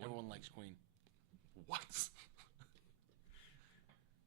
What? Everyone likes Queen. What?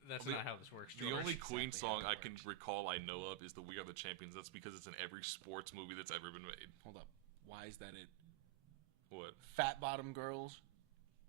That's The- not how this works, The George. only Queen exactly song how I it can works. recall I know of is the We Are the Champions. That's because it's in every sports movie that's ever been made. Hold up. Why is that it? What? Fat bottom girls.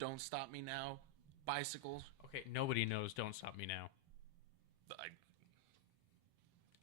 Don't stop me now. Bicycles. Okay, nobody knows Don't Stop Me Now.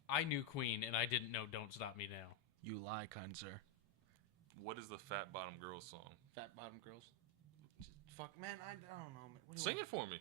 I knew Queen, and I didn't know Don't Stop Me Now. You lie, kind sir. What is the Fat Bottom Girls song? Fat bottom girls. Fuck, man. I don't know, man. What do you Sing want? it for me.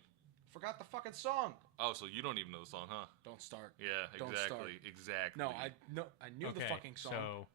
Forgot the fucking song. Oh, so you don't even know the song, huh? Don't start. Yeah, Don't exactly. Exactly. No, I knew the fucking song. So,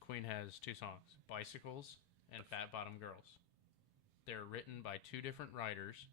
Queen has two songs, Bicycles and Fat Bottom Girls. They're written by two different writers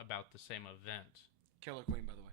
about the same event. Killer Queen, by the way.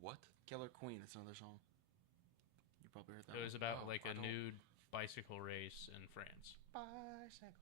What? Killer Queen. That's another song. You probably heard that. It was one. about Oh, like I a don't- nude bicycle race in France. bicycle.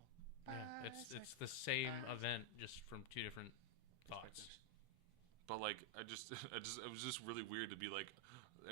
Yeah, it's the same event, just from two different thoughts. But like, it was just really weird to be like,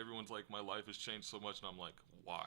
everyone's like, my life has changed so much, and I'm like, why?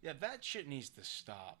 Yeah, that shit needs to stop.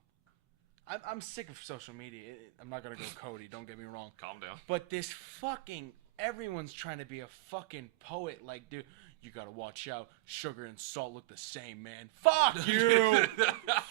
I'm sick of social media. I'm not gonna go Cody. Don't get me wrong. Calm down. But this fucking everyone's trying to be a fucking poet. Like, dude, you gotta watch out. Sugar and salt look the same, man. Fuck you.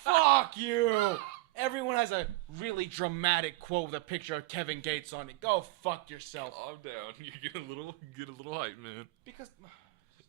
Fuck you. Everyone has a really dramatic quote with a picture of Kevin Gates on it. Go fuck yourself. Calm down. You get a little hype, man. Because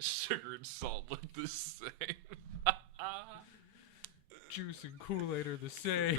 Sugar and salt look the same. Juice and Kool-Aid are the same.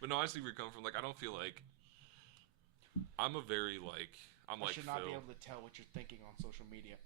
But no, I see where you're coming from. Like, I don't feel like I'm I like should not be Phil. able to tell what you're thinking on social media.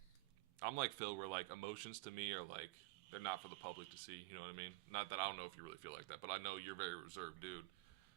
I'm like Phil, where like emotions to me are like they're not for the public to see. You know what I mean? Not that I don't know if you really feel like that, but I know you're a very reserved dude.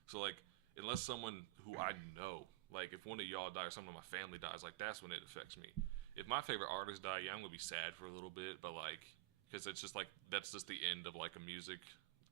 So like, unless someone who I know, like if one of y'all die or someone in my family dies, like that's when it affects me. If my favorite artist die, yeah, I'm gonna be sad for a little bit, but like, because it's just like that's just the end of like a music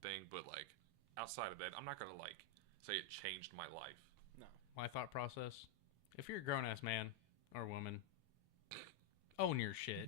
thing. But like outside of that, I'm not gonna like say it changed my life. My thought process: if you're a grown-ass man or woman, own your shit.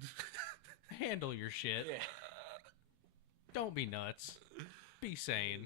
Handle your shit. Yeah. Don't be nuts. Be sane.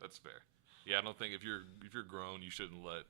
That's fair. Yeah, I don't think if you're grown, you shouldn't let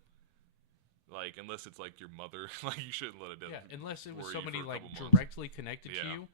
like unless it's like your mother, like you shouldn't let a death. Yeah, unless it was worry you somebody for a like couple months. directly connected to Yeah. you,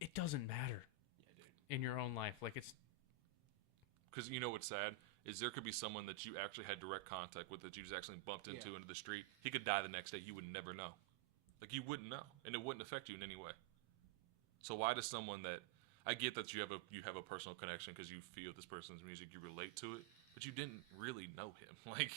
it doesn't matter Yeah, dude. in your own life. Like it's Because you know what's sad is there could be someone that you actually had direct contact with that you just actually bumped into Yeah. the street. He could die the next day. You would never know. Like you wouldn't know, and it wouldn't affect you in any way. So why does someone that I get that you have a personal connection because you feel this person's music, you relate to it, but you didn't really know him. Like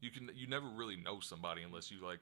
you never really know somebody unless you like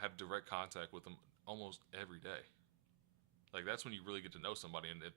have direct contact with them almost every day. Like that's when you really get to know somebody, and if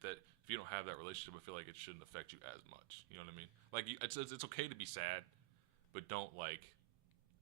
you don't have that relationship, I feel like it shouldn't affect you as much. You know what I mean? Like it's okay to be sad, but don't like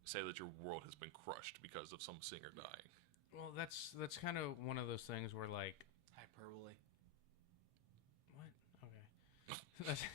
say that your world has been crushed because of some singer dying. well, that's kind of one of those things where like Hyperbole. what? Okay,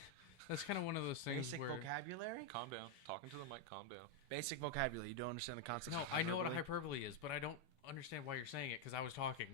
that's kind of one of those things Basic where vocabulary? Calm down. Talking to the mic. Calm down. Basic vocabulary. You don't understand the concept no, of I know what a hyperbole? hyperbole is, but I don't understand why you're saying it because I was talking.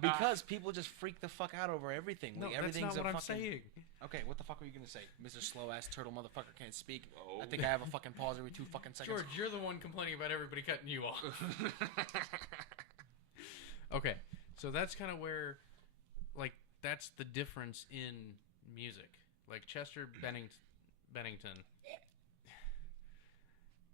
Because people just freak the fuck out over everything. No, Like, that's everything's not what a I'm fucking... saying. Okay, what the fuck were you gonna say? Mr. Slow Ass Turtle Motherfucker can't speak. Oh. I think I have a fucking pause every 2 fucking seconds. George, you're the one complaining about everybody cutting you off. Okay, so that's kind of where, like, that's the difference in music. Like, Chester Bennington,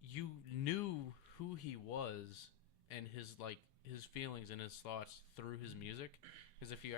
you knew who he was and his feelings and his thoughts through his music. Because if you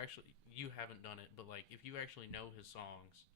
haven't done it, but, like, if you actually know his songs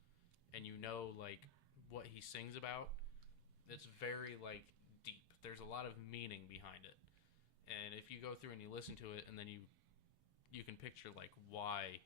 and you know, like, what he sings about, it's very, like, deep. There's a lot of meaning behind it. And if you go through and you listen to it, and then you can picture, like, why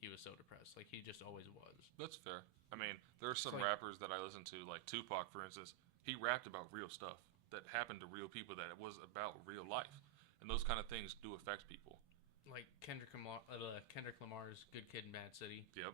he was so depressed. Like, he just always was. That's fair. I mean, there are some It's like- rappers that I listen to, like Tupac, for instance. He rapped about real stuff that happened to real people, that it was about real life. And those kind of things do affect people. Like Kendrick Lamar's Good Kid, Mad City. Yep.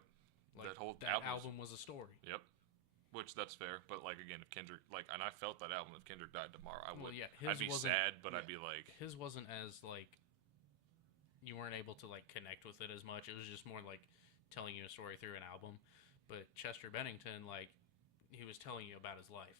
Like, That whole that album album was a story. Yep. Which, that's fair. But, like, again, if Kendrick, like, and I felt that album, if Kendrick died tomorrow, I would. Well, yeah, I'd be wasn't- sad, but I'd be like. His wasn't as, like, you weren't able to, like, connect with it as much. It was just more like telling you a story through an album. But Chester Bennington, like, he was telling you about his life.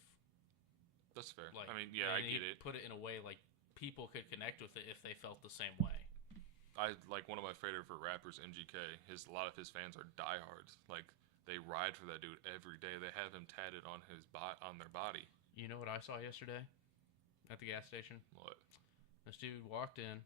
That's fair. Like, I mean, yeah, I and he get it. Put it in a way like people could connect with it if they felt the same way. I like one of my favorite rappers, MGK. A lot of his fans are diehards. Like, they ride for that dude every day. They have him tatted on on their body. You know what I saw yesterday at the gas station? What? This dude walked in,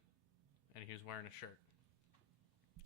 and he was wearing a shirt.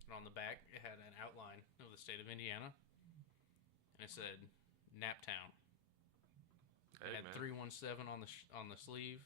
And on the back, it had an outline of the state of Indiana, and it said Naptown. Hey, It had man. 317 on the sleeve.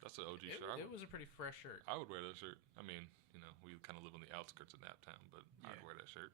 That's an OG shirt. It was a pretty fresh shirt. I would wear that shirt. I mean, you know, we kind of live on the outskirts of Naptown, but I'd Yeah. wear that shirt.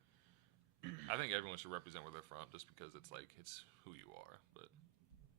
I think everyone should represent where they're from, just because it's like it's who you are. But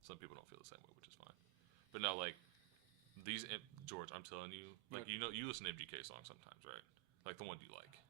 some people don't feel the same way, which is fine. But no, like George, I'm telling you, like, What? you know, you listen to MGK songs sometimes, right? Like the one you like.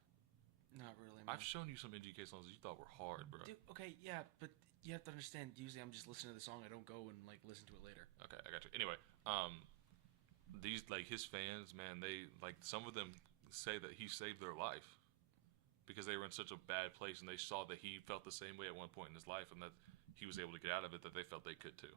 Not really, man. I've shown you some MGK songs that you thought were hard, bro. Dude, okay, yeah, but you have to understand, usually I'm just listening to the song, I don't go and, like, listen to it later. Okay, I got you. Anyway, these, like, his fans, man, they, like, some of them say that he saved their life because they were in such a bad place, and they saw that he felt the same way at one point in his life, and that he was able to get out of it, that they felt they could too,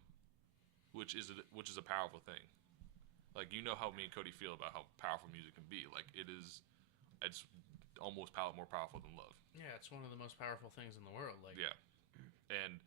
which is a powerful thing. Like, you know how me and Cody feel about how powerful music can be. Like, it's almost more powerful than love. Yeah, it's one of the most powerful things in the world. Like, Yeah, and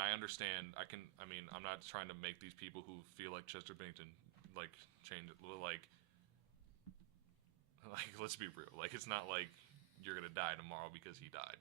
I understand. I mean, I'm not trying to make these people who feel like Chester Bennington, like, change it. Like, let's be real. Like, it's not like you're gonna die tomorrow because he died.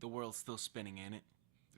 The world's still spinning, ain't it?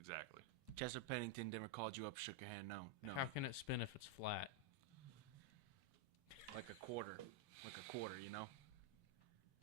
Exactly. Chester Pennington never called you up, shook your hand, no. how can it spin if it's flat? Like a quarter, you know?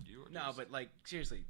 You are No, just- but, like, seriously,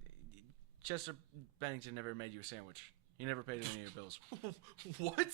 Chester Bennington never made you a sandwich. He never paid any of your bills. what?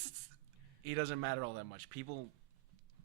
He doesn't matter all that much. People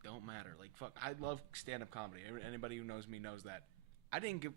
don't matter. Like, fuck, I love stand-up comedy. Anybody who knows me knows that. I didn't give...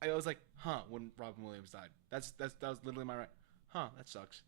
I was like, huh, when Robin Williams died. That was literally my right. Huh, that sucks.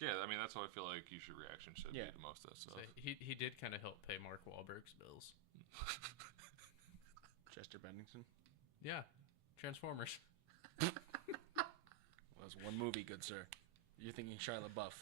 Yeah, I mean, that's how I feel like your reaction should Yeah. be to most of that stuff. So he did kind of help pay Mark Wahlberg's bills. Chester Bennington. Yeah, Transformers. Well, it was one movie, good sir. You're thinking Shia LaBeouf.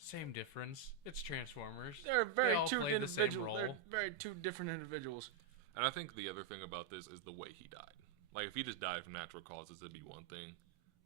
Same difference. It's Transformers. They're They all two play the same individuals. They're role. very two different individuals. And I think the other thing about this is the way he died. Like, if he just died from natural causes, it'd be one thing.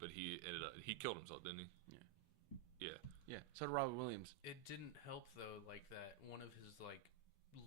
But he killed himself, didn't he? Yeah. Yeah, so did Robert Williams. It didn't help though, like that one of his like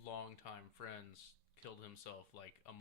longtime friends killed himself like 2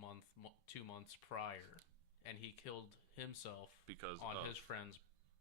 months prior, and he killed himself Because on of- his friend's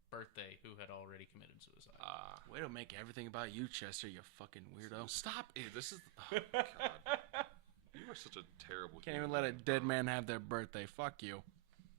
birthday, who had already committed suicide. Way to make everything about you, Chester, you fucking weirdo. Stop it. This is. Oh, my God. You are such a terrible Can't human even let a being, dead bro. man have their birthday. Fuck you.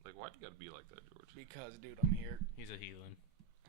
Like, why do you gotta be like that, George? Because, dude, I'm here. He's a heathen.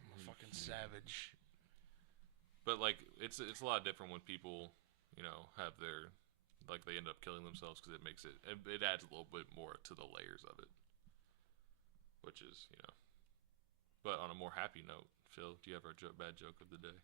I'm a fucking savage. But, like, it's a lot different when people, you know, have their, like, they end up killing themselves, because it adds a little bit more to the layers of it. Which is, you know. But on a more happy note, Phil, do you have our bad joke of the day?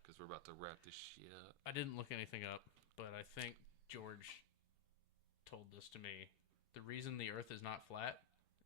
Because we're about to wrap this shit up. I didn't look anything up, but I think George told this to me. The reason the Earth is not flat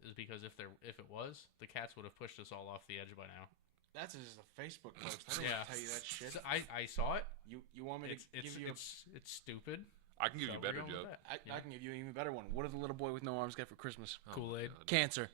is because if it was, the cats would have pushed us all off the edge by now. That's just a Facebook post. I didn't tell you that shit. So I saw it. You want me to give you? It's stupid. I can give you a So we're better going with joke. that. I can give you an even better one. What did the little boy with no arms get for Christmas? Oh my Kool-Aid. God. Cancer.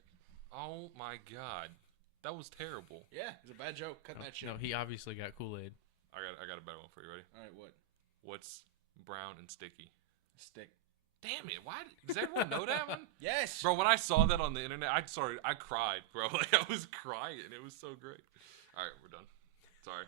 Oh my god, that was terrible. Yeah, it's a bad joke. Cut that shit. No, he obviously got Kool-Aid. I got a better one for you. Ready? All right, what? What's brown and sticky? Stick. Damn it! Why does everyone know that one? Yes. Bro, when I saw that on the internet, I cried, bro. Like I was crying. It was so great. All right, we're done. Sorry.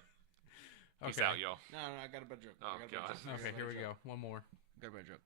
Peace Okay. out, y'all. No, I got a better joke. Oh, I got a better God. joke. I got a Okay, here better we joke. go. One more. Got a better joke.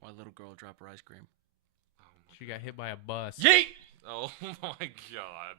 Why little girl drop her ice cream? Oh my, She got hit by a bus. Yeet! oh my god.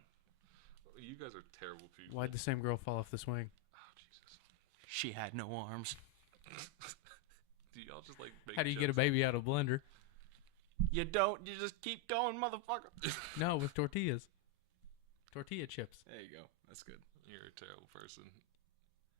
You guys are terrible people. Why'd the same girl fall off the swing? Oh Jesus. She had no arms. Do y'all just like make How do you get a jokes? baby out of a blender? You don't. You just keep going, motherfucker. No, with tortillas. Tortilla chips. There you go. That's good. You're a terrible person.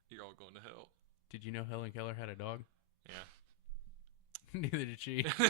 You're all going to hell. Did you know Helen Keller had a dog? Yeah. Neither did she. Well.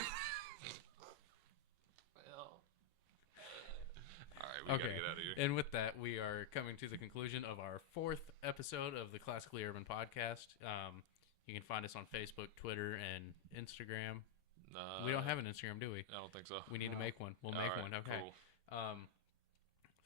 Alright, we gotta Okay. get out of here. And with that, we are coming to the conclusion of our 4th episode of the Classically Urban Podcast. You can find us on Facebook, Twitter, and Instagram. We don't have an Instagram, do we? I don't think so. We need to No. make one. We'll make Alright, one. Okay. Cool.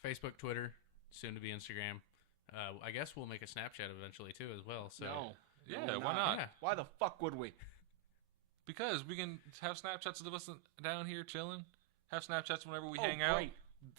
Facebook, Twitter, soon to be Instagram. I guess we'll make a Snapchat eventually too, as well. So No. Yeah, No, we're why not? Yeah. Why the fuck would we? Because we can have Snapchats of us down here chilling. Have Snapchats whenever we Oh, hang out. great.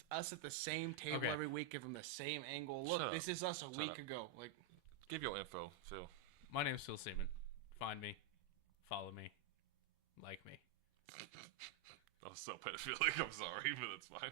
Us at the same table Okay. every week, give them the same angle. Look, Shut up. this is us a Shut week up. ago. Like, Give your info, Phil. my name's Phil Seaman. Find me, follow me, like me. That was so pedophilic. I'm sorry, but that's fine.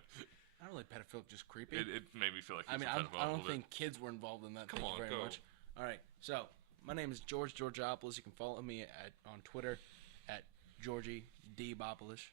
I don't really pedophile, just creepy. It made me feel like I mean, he's a I pedophile a don't little bit. think kids were involved in that. Come Thank on, you very go. much. All right, so my name is George Georgiopoulos. You can follow me on Twitter at Georgie D Bopolis.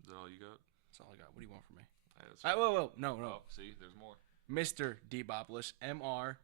Is that all you got? That's all I got. What do you want from me? Yeah, that's Whoa, no. Oh, see, there's more. Mr. D Bopolis. MrDiBopolis.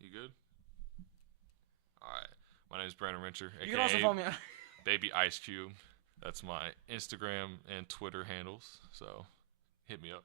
You good? All right. My name is Brandon Rencher, You can also aka follow me. Baby Ice Cube. That's my Instagram and Twitter handles. So hit me up.